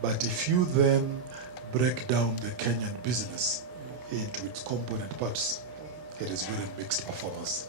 But if you then break down the Kenyan business into its component parts, it is very mixed performance.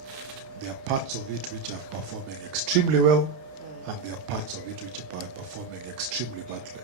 There are parts of it which are performing extremely well, and there are parts of it which are performing extremely badly.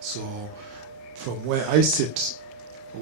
So, from where I sit,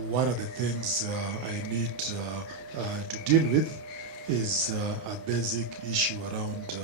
one of the things I need to deal with is a basic issue around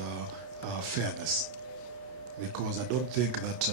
fairness. Because I don't think that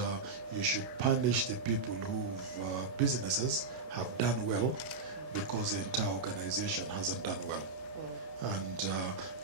you should punish the people whose businesses have done well because the entire organization hasn't done well. And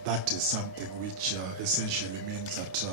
that is something which essentially means that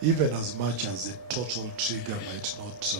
even as much as the total trigger might not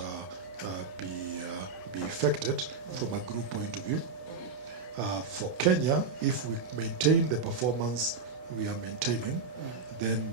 be affected from a group point of view, for Kenya, if we maintain the performance we are maintaining, then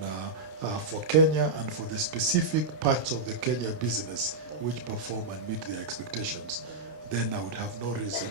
for Kenya and for the specific parts of the Kenya business which perform and meet their expectations, then I would have no reason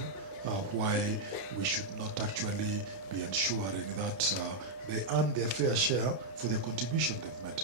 why we should not actually be ensuring that they earn their fair share for the contribution they've made.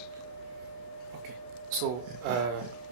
Okay. So,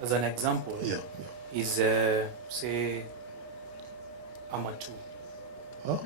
as an example, is say I'm a 2. Huh?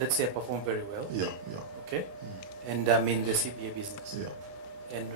Let's say I perform very well. Yeah. Okay. And I'm in the CPA business. Yeah. And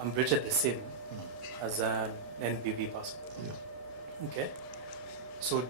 I'm rated the same as an NBB person. Yeah. Okay. So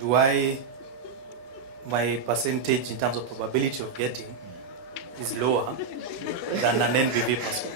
my percentage in terms of probability of getting is lower than an NBB person?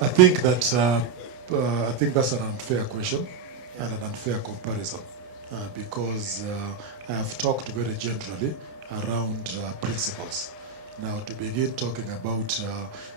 I think that's an unfair question. and an unfair comparison, because I have talked very generally around principles. Now, to begin talking about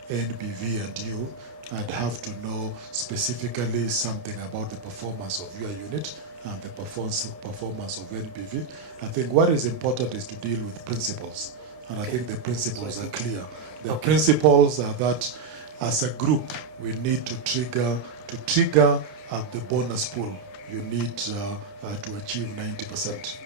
NBV and you, I'd have to know specifically something about the performance of your unit and the performance of NBV. I think what is important is to deal with principles, and I think the principles are clear. The principles are that as a group we need to trigger the bonus pool. You need to achieve 90%.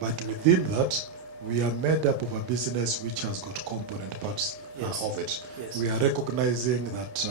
But within that, we are made up of a business which has got component parts of it. Yes. We are recognizing that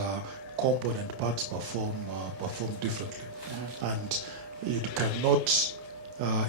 component parts perform differently, and it cannot,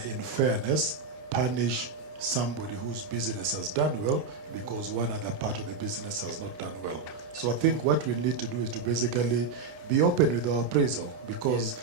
in fairness, punish somebody whose business has done well because one other part of the business has not done well. So I think what we need to do is to basically be open with our appraisal, because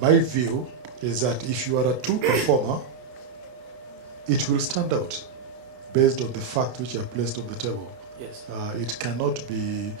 my view is that if you are a true performer, it will stand out based on the fact which are placed on the table. Yes. It cannot be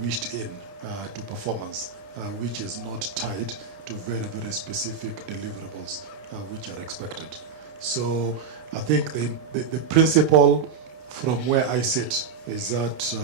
wished in to performance, which is not tied to very, very specific deliverables which are expected. So I think the principle from where I sit is that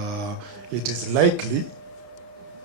it is likely,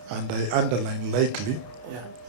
and I underline likely,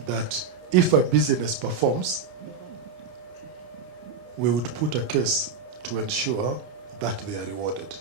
that if a business performs, we would put a case to ensure that they are rewarded.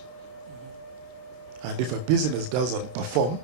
And if a business doesn't perform,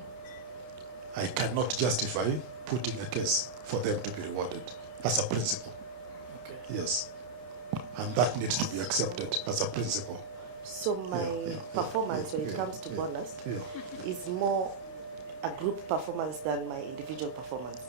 I cannot justify putting a case for them to be rewarded as a principle. Okay. Yes. And that needs to be accepted as a principle. So my performance when it comes to bonus is more a group performance than my individual performance.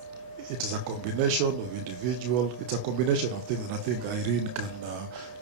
It is a combination of individual, it's a combination of things, and I think Irene can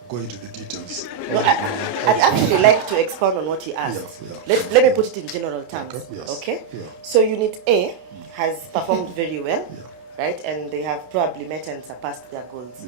go into the details. No, I'd actually like to expand on what he asked. Let me put it in general terms. Okay? So Unit A has performed very well, right? And they have probably met and surpassed their goals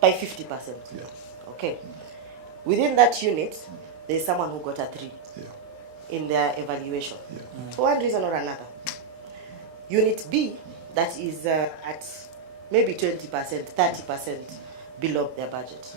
by 50%. Okay. Within that unit, there's someone who got a 3 in their evaluation for one reason or another. Unit B, that is at maybe 20%, 30% below their budget.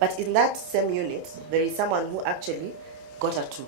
But in that same unit, there is someone who actually got a 2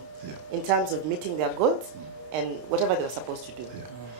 in terms of meeting their goals and whatever they were supposed to do.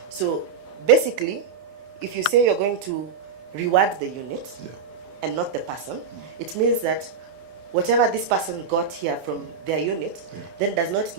So basically, if you say you're going to reward the unit and not the person, it means that whatever this person got here from their unit then does not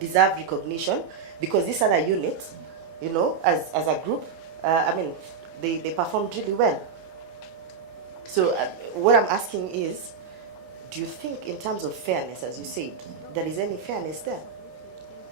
deserve recognition, because this other unit, you know, as a group, I mean, they performed really well. So what I'm asking is, do you think in terms of fairness, as you said, there is any fairness there?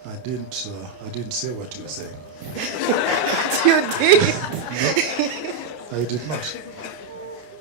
I didn't say what you were saying. You did. No, I did not.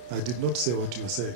I did not say what you were saying.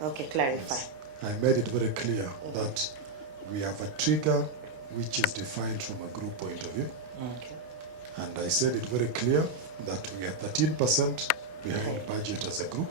Okay, clarify. Yes. I made it very clear that we have a trigger which is defined from a group point of view. And I said it very clear that we are 13% behind budget as a group,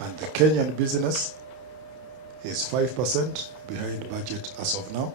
and the Kenyan business is 5% behind budget as of now.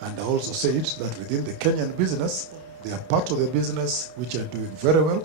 And I also said that within the Kenyan business, there are part of the business which are doing very well,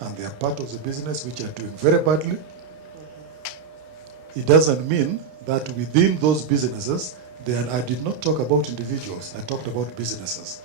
and there are part of the business which are doing very badly. It doesn't mean that within those businesses, I did not talk about individuals, I talked about businesses.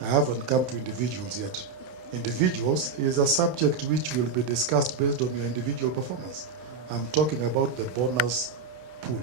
I haven't come to individuals yet. Individuals is a subject which will be discussed based on your individual performance. I'm talking about the bonus pool,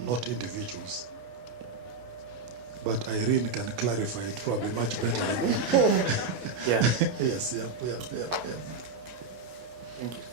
not individuals. But Irene can clarify it probably much better. Yes.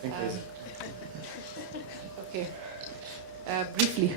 Thank you. Okay. Briefly,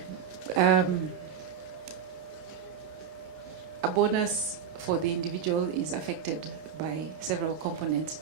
a bonus for the individual is affected by several components.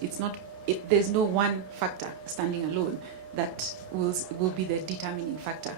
There's no one factor standing alone that will be the determining factor.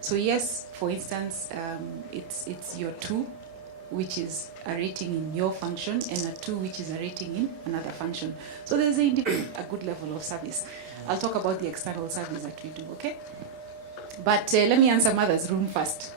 So yes, for instance, it's your 2, which is a rating in your function, and a 2 which is a rating in another function. So there's a good level of service. I'll talk about the external service that we do, okay? But let me answer Mother's Room first.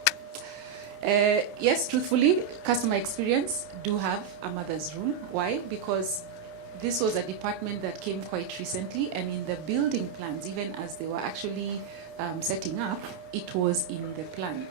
Yes, truthfully, customer experience do have a mother's room. Why? Because this was a department that came quite recently, and in the building plans, even as they were actually setting up, it was in the plan.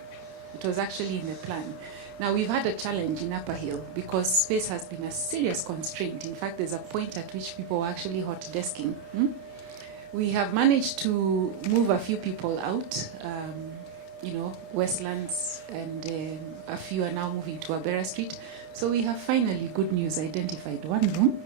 It was actually in the plan. Now, we've had a challenge in Upper Hill because space has been a serious constraint. In fact, there's a point at which people were actually hot desking. We have managed to move a few people out, Westlands, and a few are now moving to Abera Street. So we have finally, good news, identified one room,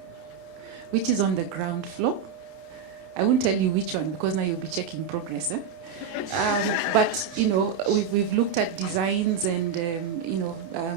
which is on the ground floor. I won't tell you which one because now you'll be checking progress. But we've looked at designs and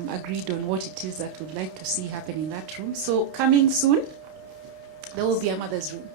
agreed on what it is that we'd like to see happen in that room. So coming soon, there will be a mother's room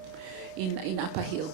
in Upper Hill.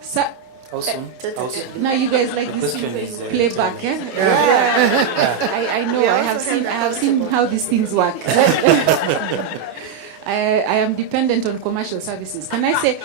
So, How soon? How soon? now you guys like The this question is, playback, timing. I know. I have seen how these things work. I am dependent on commercial services. Can I say,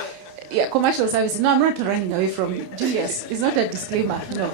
yeah, commercial services? No, I'm not running away from it. Julius, it's not a disclaimer. No.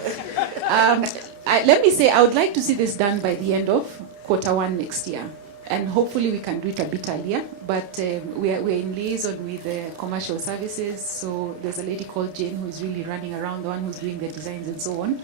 Let me say, I would like to see this done by the end of Q1 next year. And hopefully we can do it a bit earlier. But we're in liaison with commercial services. So there's a lady called Jane who is really running around, the one who's doing the designs and so on.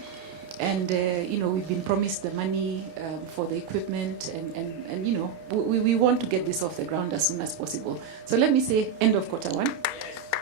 And, we've been promised the money for the equipment. And we want to get this off the ground as soon as possible. So let me say end of Q1.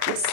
Yes.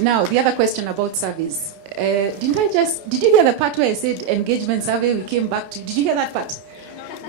Now, the other question about surveys. Did you hear the part where I said engagement survey, we came back to? Did you hear that part?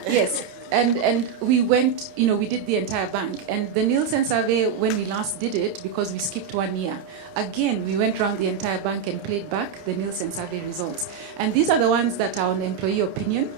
Yes. And we went, we did the entire bank. And the Nielsen survey, when we last did it, because we skipped 1 year, again, we went around the entire bank and played back the Nielsen survey results. And these are the ones that are on employee opinion.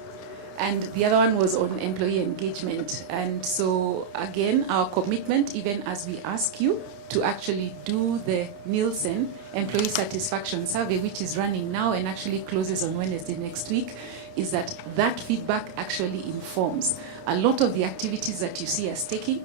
And the other one was on employee engagement. And so, again, our commitment, even as we ask you to actually do the Nielsen employee satisfaction survey, which is running now and actually closes on Wednesday next week, is that feedback actually informs a lot of the activities that you see us taking.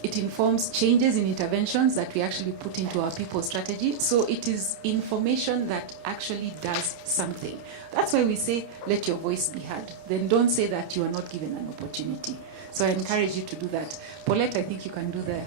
It informs changes in interventions that we actually put into our people strategy. So it is information that actually does something. That's why we say, let your voice be heard. Then don't say that you are not given an opportunity. So I encourage you to do that. Paulette, I think you can do the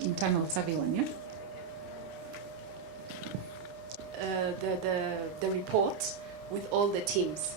internal survey one, yeah? The report with all the teams.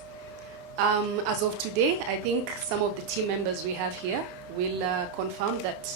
As of today, I think some of the team members we have here will confirm that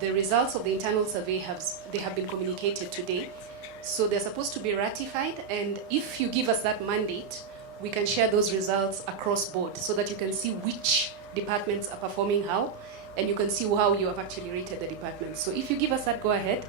the results of the internal survey have been communicated today. So they're supposed to be ratified, and if you give us that mandate, we can share those results across board so that you can see which departments are performing how, and you can see how you have actually rated the departments. So if you give us that go ahead,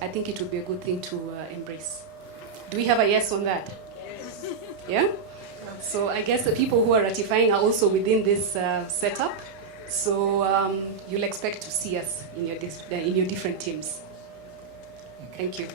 I think it would be a good thing to embrace. Do we have a yes on that? Yes. Yeah? So I guess the people who are ratifying are also within this setup. So you'll expect to see us in your different teams. Thank you.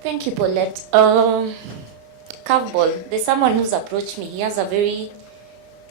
Thank you, Paulette. Curveball. There's someone who's approached me. He has a very,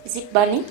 is it burning?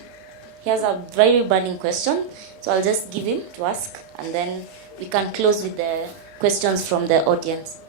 He has a very burning question. So I'll just give him to ask, and then we can close with the questions from the audience.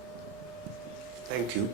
Thank you.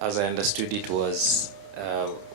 As I understood it was,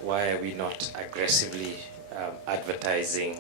why are we not aggressively advertising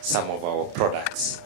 some of our products?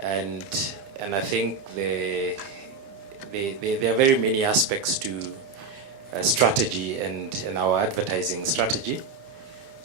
And I think there are very many aspects to strategy and our advertising strategy.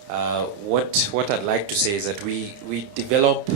What I'd like to say is that we develop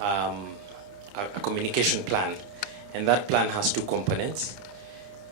a communication plan, and that plan has two components.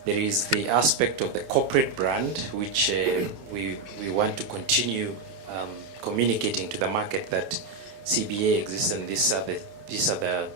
There is the aspect of the corporate brand, which we want to continue communicating to the market that CBA exists, and these are the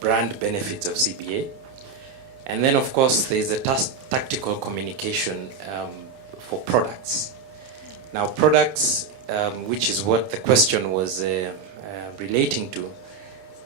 brand benefits of CBA. And then, of course, there's a tactical communication for products. Now, products, which is what the question was relating to,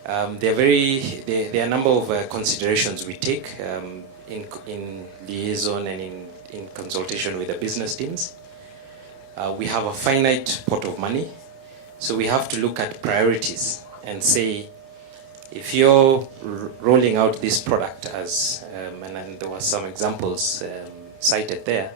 there are a number of considerations we take in liaison and in consultation with the business teams. We have a finite pot of money, so we have to look at priorities and say, if you're rolling out this product as, and then there were some examples cited there,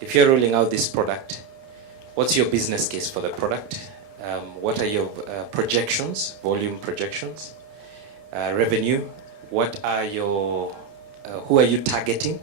if you're rolling out this product, what's your business case for the product? What are your projections, volume projections, revenue? What are your, who are you targeting?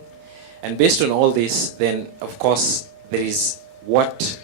And based on all this, then of course there is what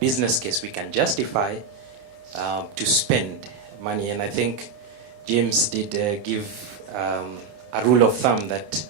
business case we can justify to spend money. And I think James did give a rule of thumb that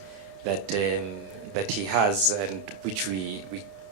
he has, and which we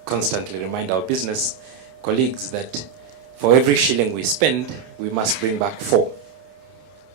constantly remind our business colleagues that for every shilling we spend, we must bring back 4.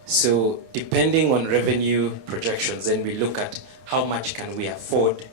So depending on revenue projections, then we look at how much can we afford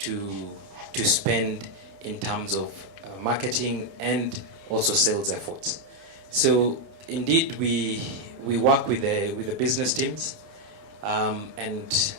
to spend in terms of marketing and also sales efforts. So indeed, we work with the business teams, and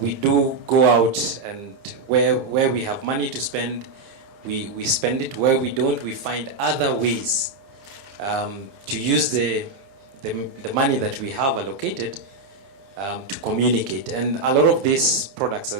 we do go out, and where we have money to spend, we spend it. Where we don't, we find other ways to use the money that we have allocated to communicate. And a lot of these products,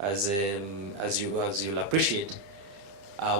as you'll appreciate,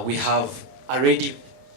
we have a ready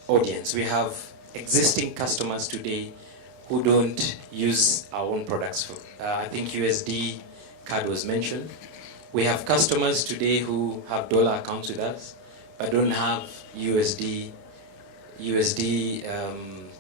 audience. We have existing customers today who don't use our own products. I think USD card was mentioned. We have customers today who have dollar accounts with us, but don't have USD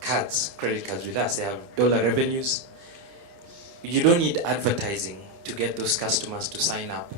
cards, credit cards with us. They have dollar revenues. You don't need advertising to get those customers to sign up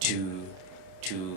to the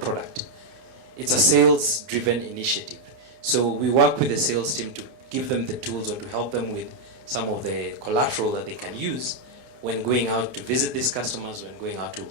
product. It's a sales-driven initiative. So we work with the sales team to give them the tools or to help them with some of the collateral that they can use when going out to visit these customers, when going out to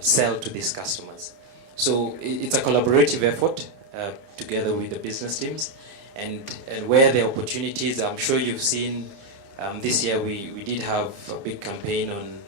sell to these customers. So it's a collaborative effort together with the business teams, and where there are opportunities, I'm sure you've seen this year we did have a big campaign on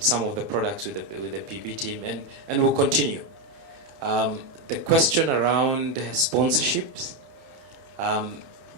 some of the products with the PB team, and we'll continue. The question around sponsorships,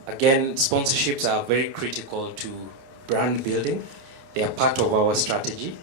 again, sponsorships are very critical to brand building. They are part of our strategy.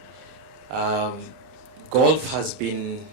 Golf has been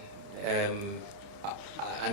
an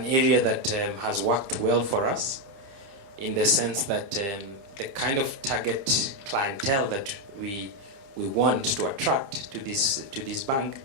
area that has worked well for us, in the sense that the kind of target clientele that we want to attract to this bank,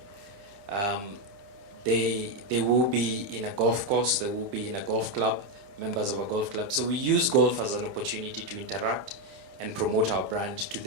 they will be in a golf course, they will be in a golf club, members of a golf club. So we use golf as an opportunity to interact and promote our brand to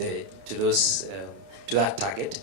that target.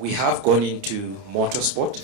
We have gone into motorsport.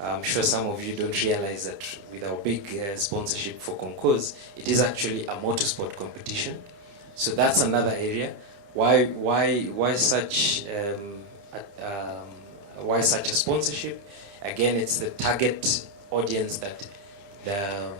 I'm sure some of you don't realize that with our big sponsorship for Concours, it is actually a motorsport competition. So that's another area. Why such a sponsorship? Again, it's the target audience that the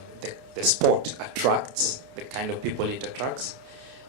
sport attracts, the kind of people it attracts.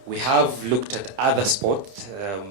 We have looked at other sports,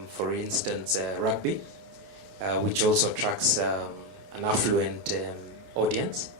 for instance, rugby, which also attracts an affluent audience.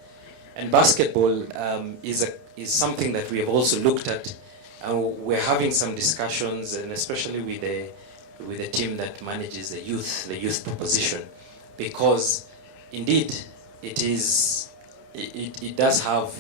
And basketball is something that we have also looked at, and we're having some discussions, and especially with the team that manages the youth proposition, because indeed it does have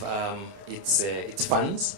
its funds,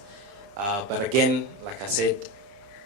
but again, like I said,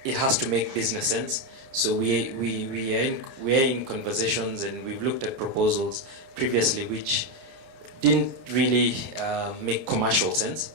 it has to make business sense. So we are in conversations, and we've looked at proposals previously which didn't really make commercial sense,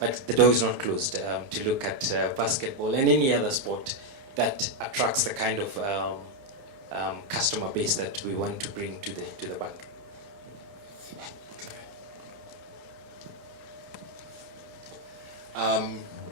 but the door is not closed to look at basketball and any other sport that attracts the kind of customer base that we want to bring to the bank.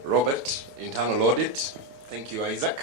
Robert, internal audit. Thank you, Isaac.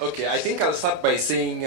Okay, I think I'll start by saying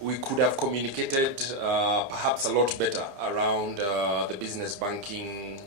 we could have communicated perhaps a lot better around the business banking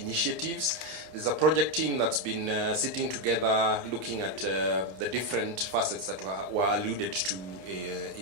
initiatives. There's a project team that's been sitting together looking at the different facets that were alluded to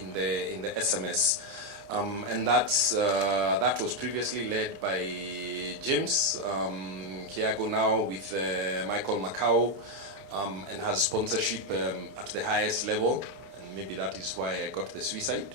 in the SMS. And that was previously led by James Kiago, now with Michael Macau, and has sponsorship at the highest level. maybe that is why I got the suicide.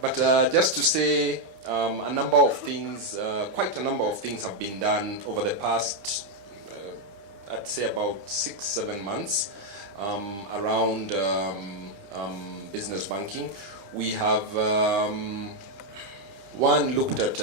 But just to say, a number of things, quite a number of things have been done over the past, I'd say about 6-7 months around business banking. We have one looked at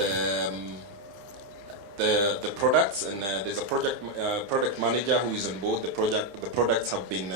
the products, and there's a product manager who is on board. The products have been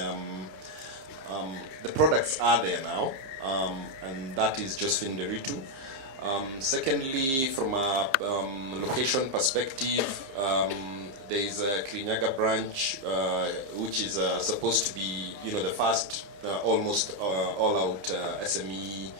the products are there now, and that is just Finderitu. Secondly, from a location perspective, there is a Kirinyaga branch, which is supposed to be, the first almost all-out SME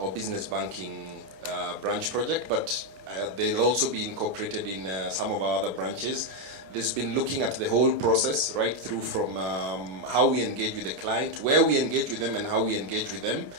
or business banking branch project, but they'll also be incorporated in some of our other branches. There's been looking at the whole process, right through from how we engage with the client, where we engage with them, and how we engage with them.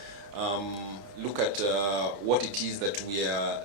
Look at what it is that we are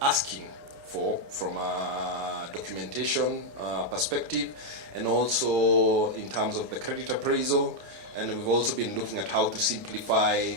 asking for from a documentation perspective, and also in terms of the credit appraisal. And we've also been looking at how to simplify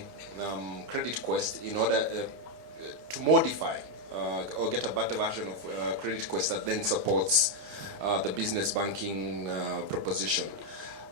credit quest in order to modify or get a better version of credit quest that then supports the business banking proposition.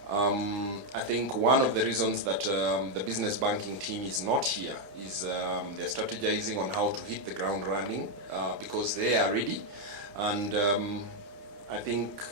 I think one of the reasons that the business banking team is not here is they're strategizing on how to hit the ground running because they are ready. And I think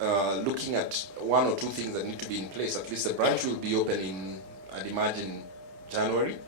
looking at one or two things that need to be in place, at least the branch will be open in, I'd imagine, January.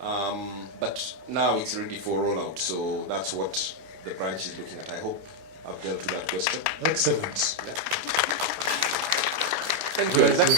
But now it's ready for rollout, so that's what the branch is looking at. I hope I've dealt with that question. Excellent. Yeah. Thank you, Isaac.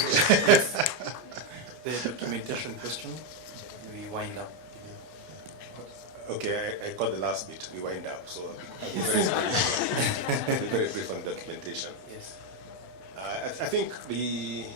The documentation question, we wind up. Okay, I caught the last bit, we wind up, so I'll be very brief. I'll be very brief on documentation. Yes. I think the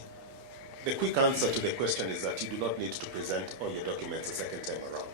quick answer to the question is that you do not need to present all your documents a second time around.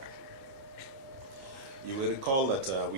You will recall that a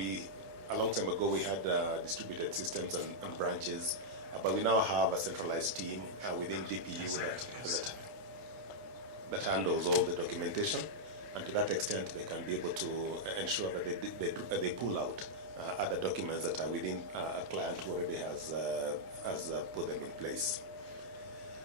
long time ago, we had distributed systems and branches, but we now have a centralized team within DPU that handles all the documentation. And to that extent, they can be able to ensure that they pull out other documents that are within a client who already has put them in place.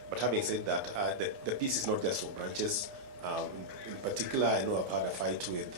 But having said that, the piece is not just for branches. In particular, I know I've had a fight with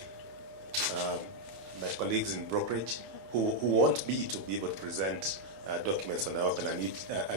my colleagues in brokerage who want me to be able to present documents when I open a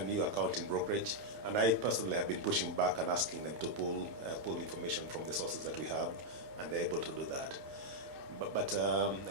new account in brokerage. And I personally have been pushing back and asking them to pull information from the sources that we have, and they're able to do that. But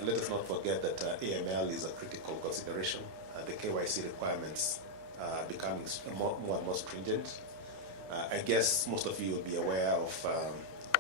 let us not forget that AML is a critical consideration. The KYC requirements are becoming more and more stringent. I guess most of you will be aware of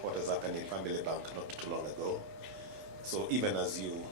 what has happened in Family Bank not too long ago. So even as you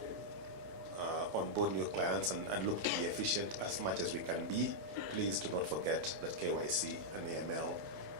onboard new clients and look to be efficient as much as we can be, please do not forget that KYC and AML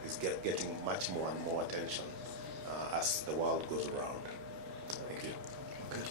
is getting much more and more attention as the world goes around. Thank you. Okay.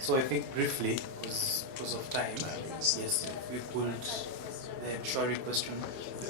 So I think briefly, because of time, yes, if we could, the Mshwari question.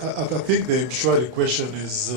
I think the Mshwari question is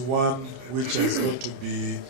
one which has got to be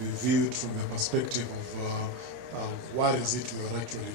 viewed from the perspective of what is it we are actually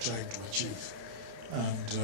trying to achieve, and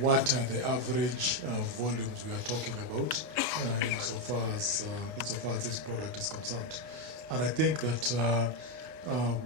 what are the average volumes we are talking about insofar as this product is concerned. And I think that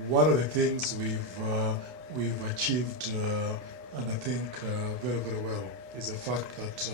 one of the things we've achieved, and I think very, very well, is the fact that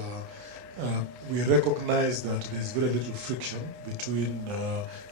we recognize that there's very little friction between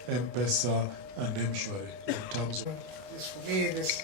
M-Pesa and Mshwari in terms of... For me, this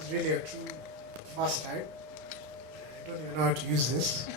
is really a true first time. I don't even know how to use this, so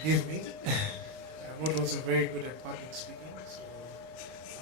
forgive me. I'm not also very good at public speaking, so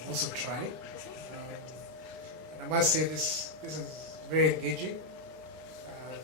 I'll also try. And I must say this is very engaging.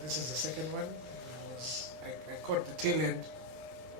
This is the second one. I caught the tail end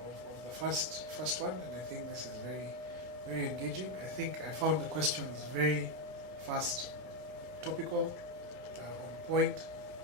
of the first one, and I think this is very, very engaging. I think I found the questions very fast, topical, on point,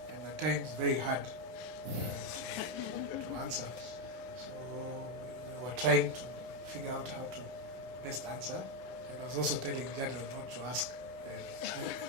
and at times very hard to answer. So we were trying to figure out how to best answer. And I was also telling Daniel not to ask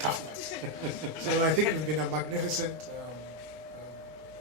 tough ones. So I think it's been a magnificent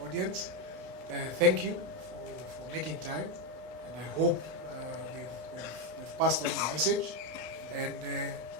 audience. Thank you for making time, and I hope we've passed on the message. And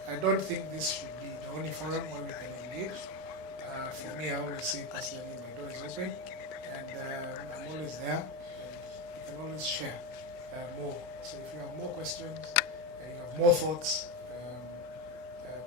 I don't think this should be the only forum where we can engage. For me, I always say personally, my door is open, and I'm always there. And you can always share more. So if you have more questions, you have more thoughts,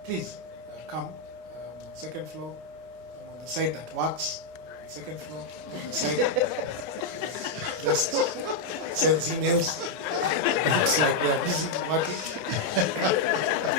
please come on the second floor, on the side that works. Second floor, on the side just sends emails. Looks like they are busy working.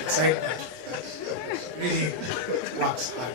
Side that really works hard.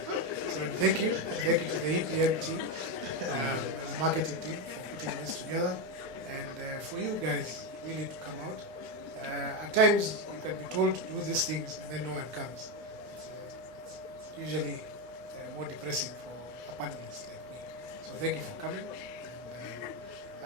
So thank you to the EPM team, marketing team for putting this together, and for you guys really to come out. At times you can be told to do these things and then no one comes. It's usually more depressing for a panelist. So thank you for coming.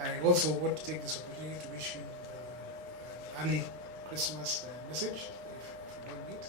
And, I also want to take this opportunity to wish you an early Christmas message if you don't meet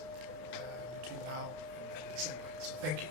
between now and December. So thank you.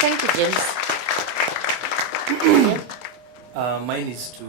Thank you, James. Mine is to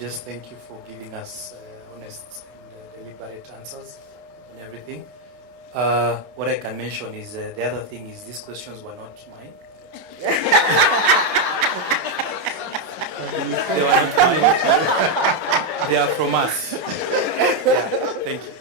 just thank you for giving us honest and deliberate answers and everything. What I can mention is the other thing is these questions were not mine. They were not mine. They are from us. Yeah, thank you.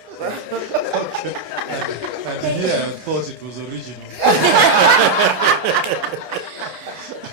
And here I thought it was original.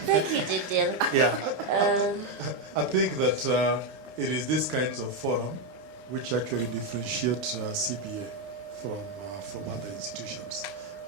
Thank you, Didil. Yeah. I think that it is these kinds of forum which actually differentiate CBA from other institutions.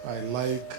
I like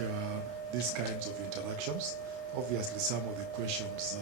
these kinds of interactions. Obviously, some of the questions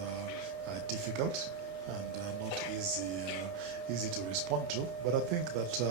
are difficult and not easy to respond to. But I think that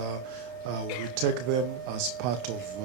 we take them as part of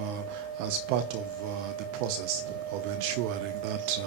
the process of ensuring that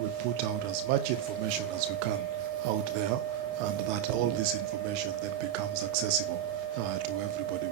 we put out as much information as we can out there, and that all this information then becomes accessible to everybody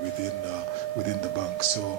within the bank. So,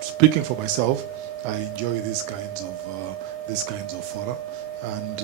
speaking for myself, I enjoy these kinds of fora, and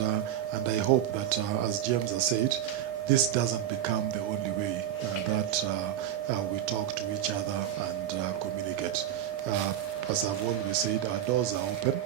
I hope that, as James has said, this doesn't become the only way that we talk to each other and communicate. As I've always said, our doors are open.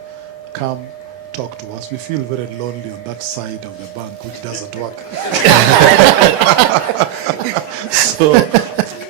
Come talk to us. We feel very lonely on that side of the bank which doesn't work.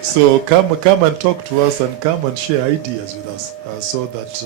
So come and talk to us and come and share ideas with us so that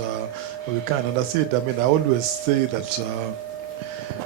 we can. And I said, I always say that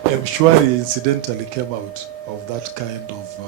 Mshwari incidentally came out of that kind of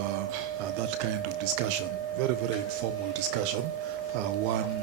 discussion, very, very informal discussion, one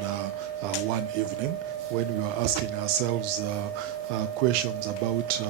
evening when we were asking ourselves questions about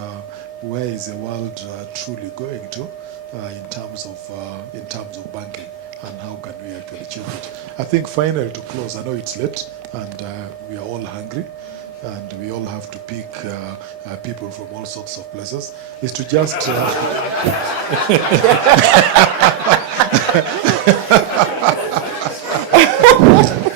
where is the world truly going to in terms of banking, and how can we actually change it. I think finally, to close, I know it's late and we are all hungry and we all have to pick people from all sorts of places, is to just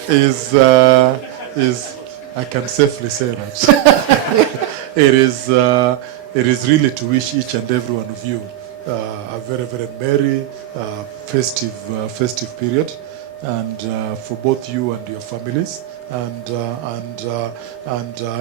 is I can safely say that it is really to wish each and every one of you a very, very merry festive period, and for both you and your families, and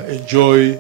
enjoy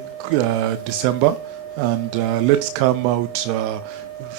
December, and let's come out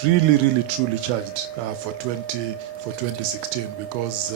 really, really, truly charged for 2016, because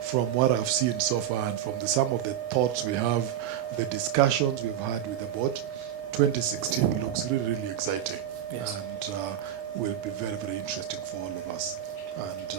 from what I've seen so far and from some of the thoughts we have, the discussions we've had with the board, 2016 looks really, really exciting. Yes. And will be very, very interesting for all of us, and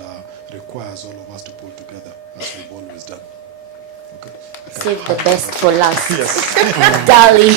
requires all of us to pull together as we've always done. Okay. Save the best for last. Yes. Darling.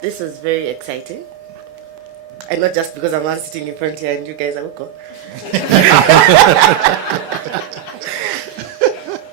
This was very exciting. And not just because I'm sitting in front here and you guys are Uko.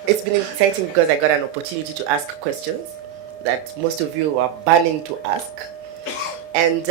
It's been exciting because I got an opportunity to ask questions that most of you were burning to ask. And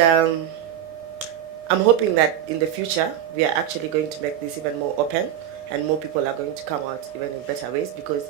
I'm hoping that in the future, we are actually going to make this even more open and more people are going to come out even in better ways, because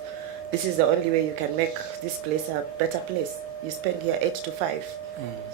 this is the only way you can make this place a better place. You spend here 8 to 5.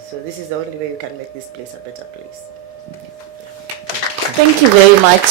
So this is the only way you can make this place a better place. Thank you very much.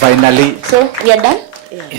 Finally. So we are done?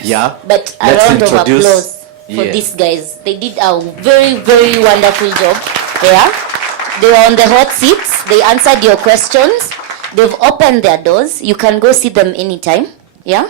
Yeah. But a Let's round of introduce- applause for Yeah. these guys. They did a very, very wonderful job. Yeah. They were on the hot seats. They answered your questions. They've opened their doors. You can go see them anytime. Yeah.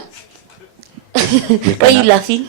Why are you laughing?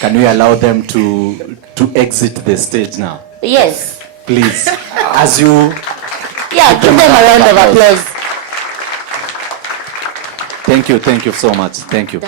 Can we allow them to exit the stage now? Yes. Please. As you... Yeah, give them a round of applause. Thank you so much. Thank you.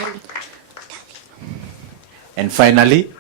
And finally,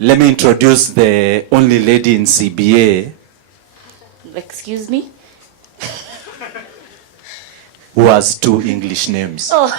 let me introduce the only lady in CBA Excuse me? who has 2 English names. Oh.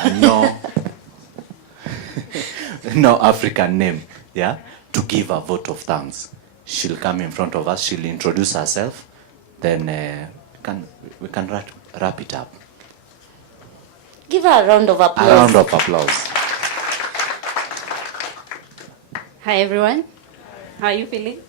And no African name, yeah? To give a vote of thanks. She'll come in front of us, she'll introduce herself, then we can wrap it up. Give her a round of applause. A round of applause. Hi everyone, how are you feeling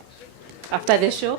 after the show?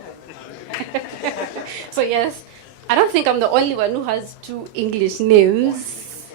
So yes, I don't think I'm the only one who has 2 English names.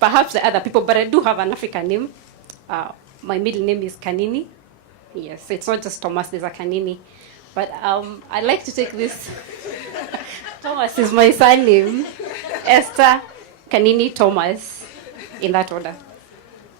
Perhaps the other people, but I do have an African name. My middle name is Kanini. Yes, it's not just Thomas, there's a Kanini. But I'd like to take this. Thomas is my surname. Esther Kanini Thomas, in that order.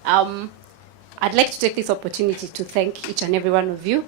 I'd like to take this opportunity to thank each and every one of you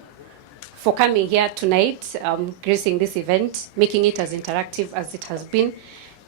for coming here tonight, gracing this event, making it as interactive as it has been,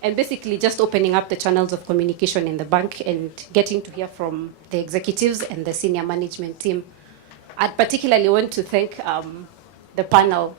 and basically just opening up the channels of communication in the bank and getting to hear from the executives and the senior management team. I'd particularly want to thank the panel,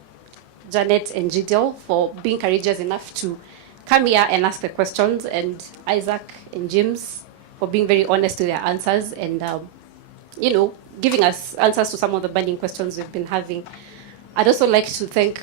Janet and Gideon, for being courageous enough to come here and ask the questions, and Isaac and James for being very honest to their answers and giving us answers to some of the burning questions we've been having. I'd also like to thank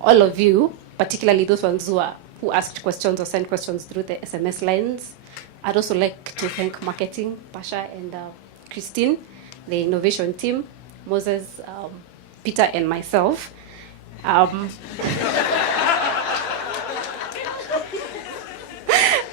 all of you, particularly those ones who asked questions or sent questions through the SMS lines. I'd also like to thank marketing, Pasha and Christine, the innovation team, Moses, Peter, and myself.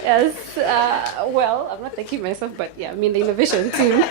Yes, well, I'm not thanking myself, but yeah, I mean the innovation team.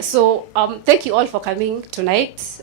So thank you all for coming tonight.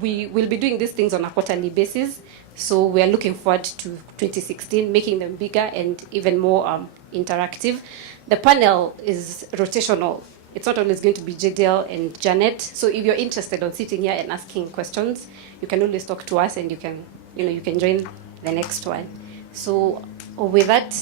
We will be doing these things on a quarterly basis. So we are looking forward to 2016, making them bigger and even more interactive. The panel is rotational. It's not always going to be JDL and Janet. So if you're interested in sitting here and asking questions, you can always talk to us and you can join the next one. So with that,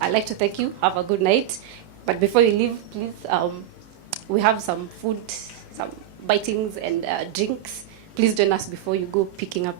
I'd like to thank you. Have a good night. But before you leave, please, we have some food, some bitings and drinks. Please join us before you go picking up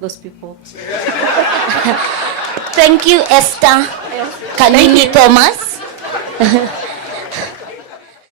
those people. Thank you, Esther. Yes. Kanini Thank you. Thomas.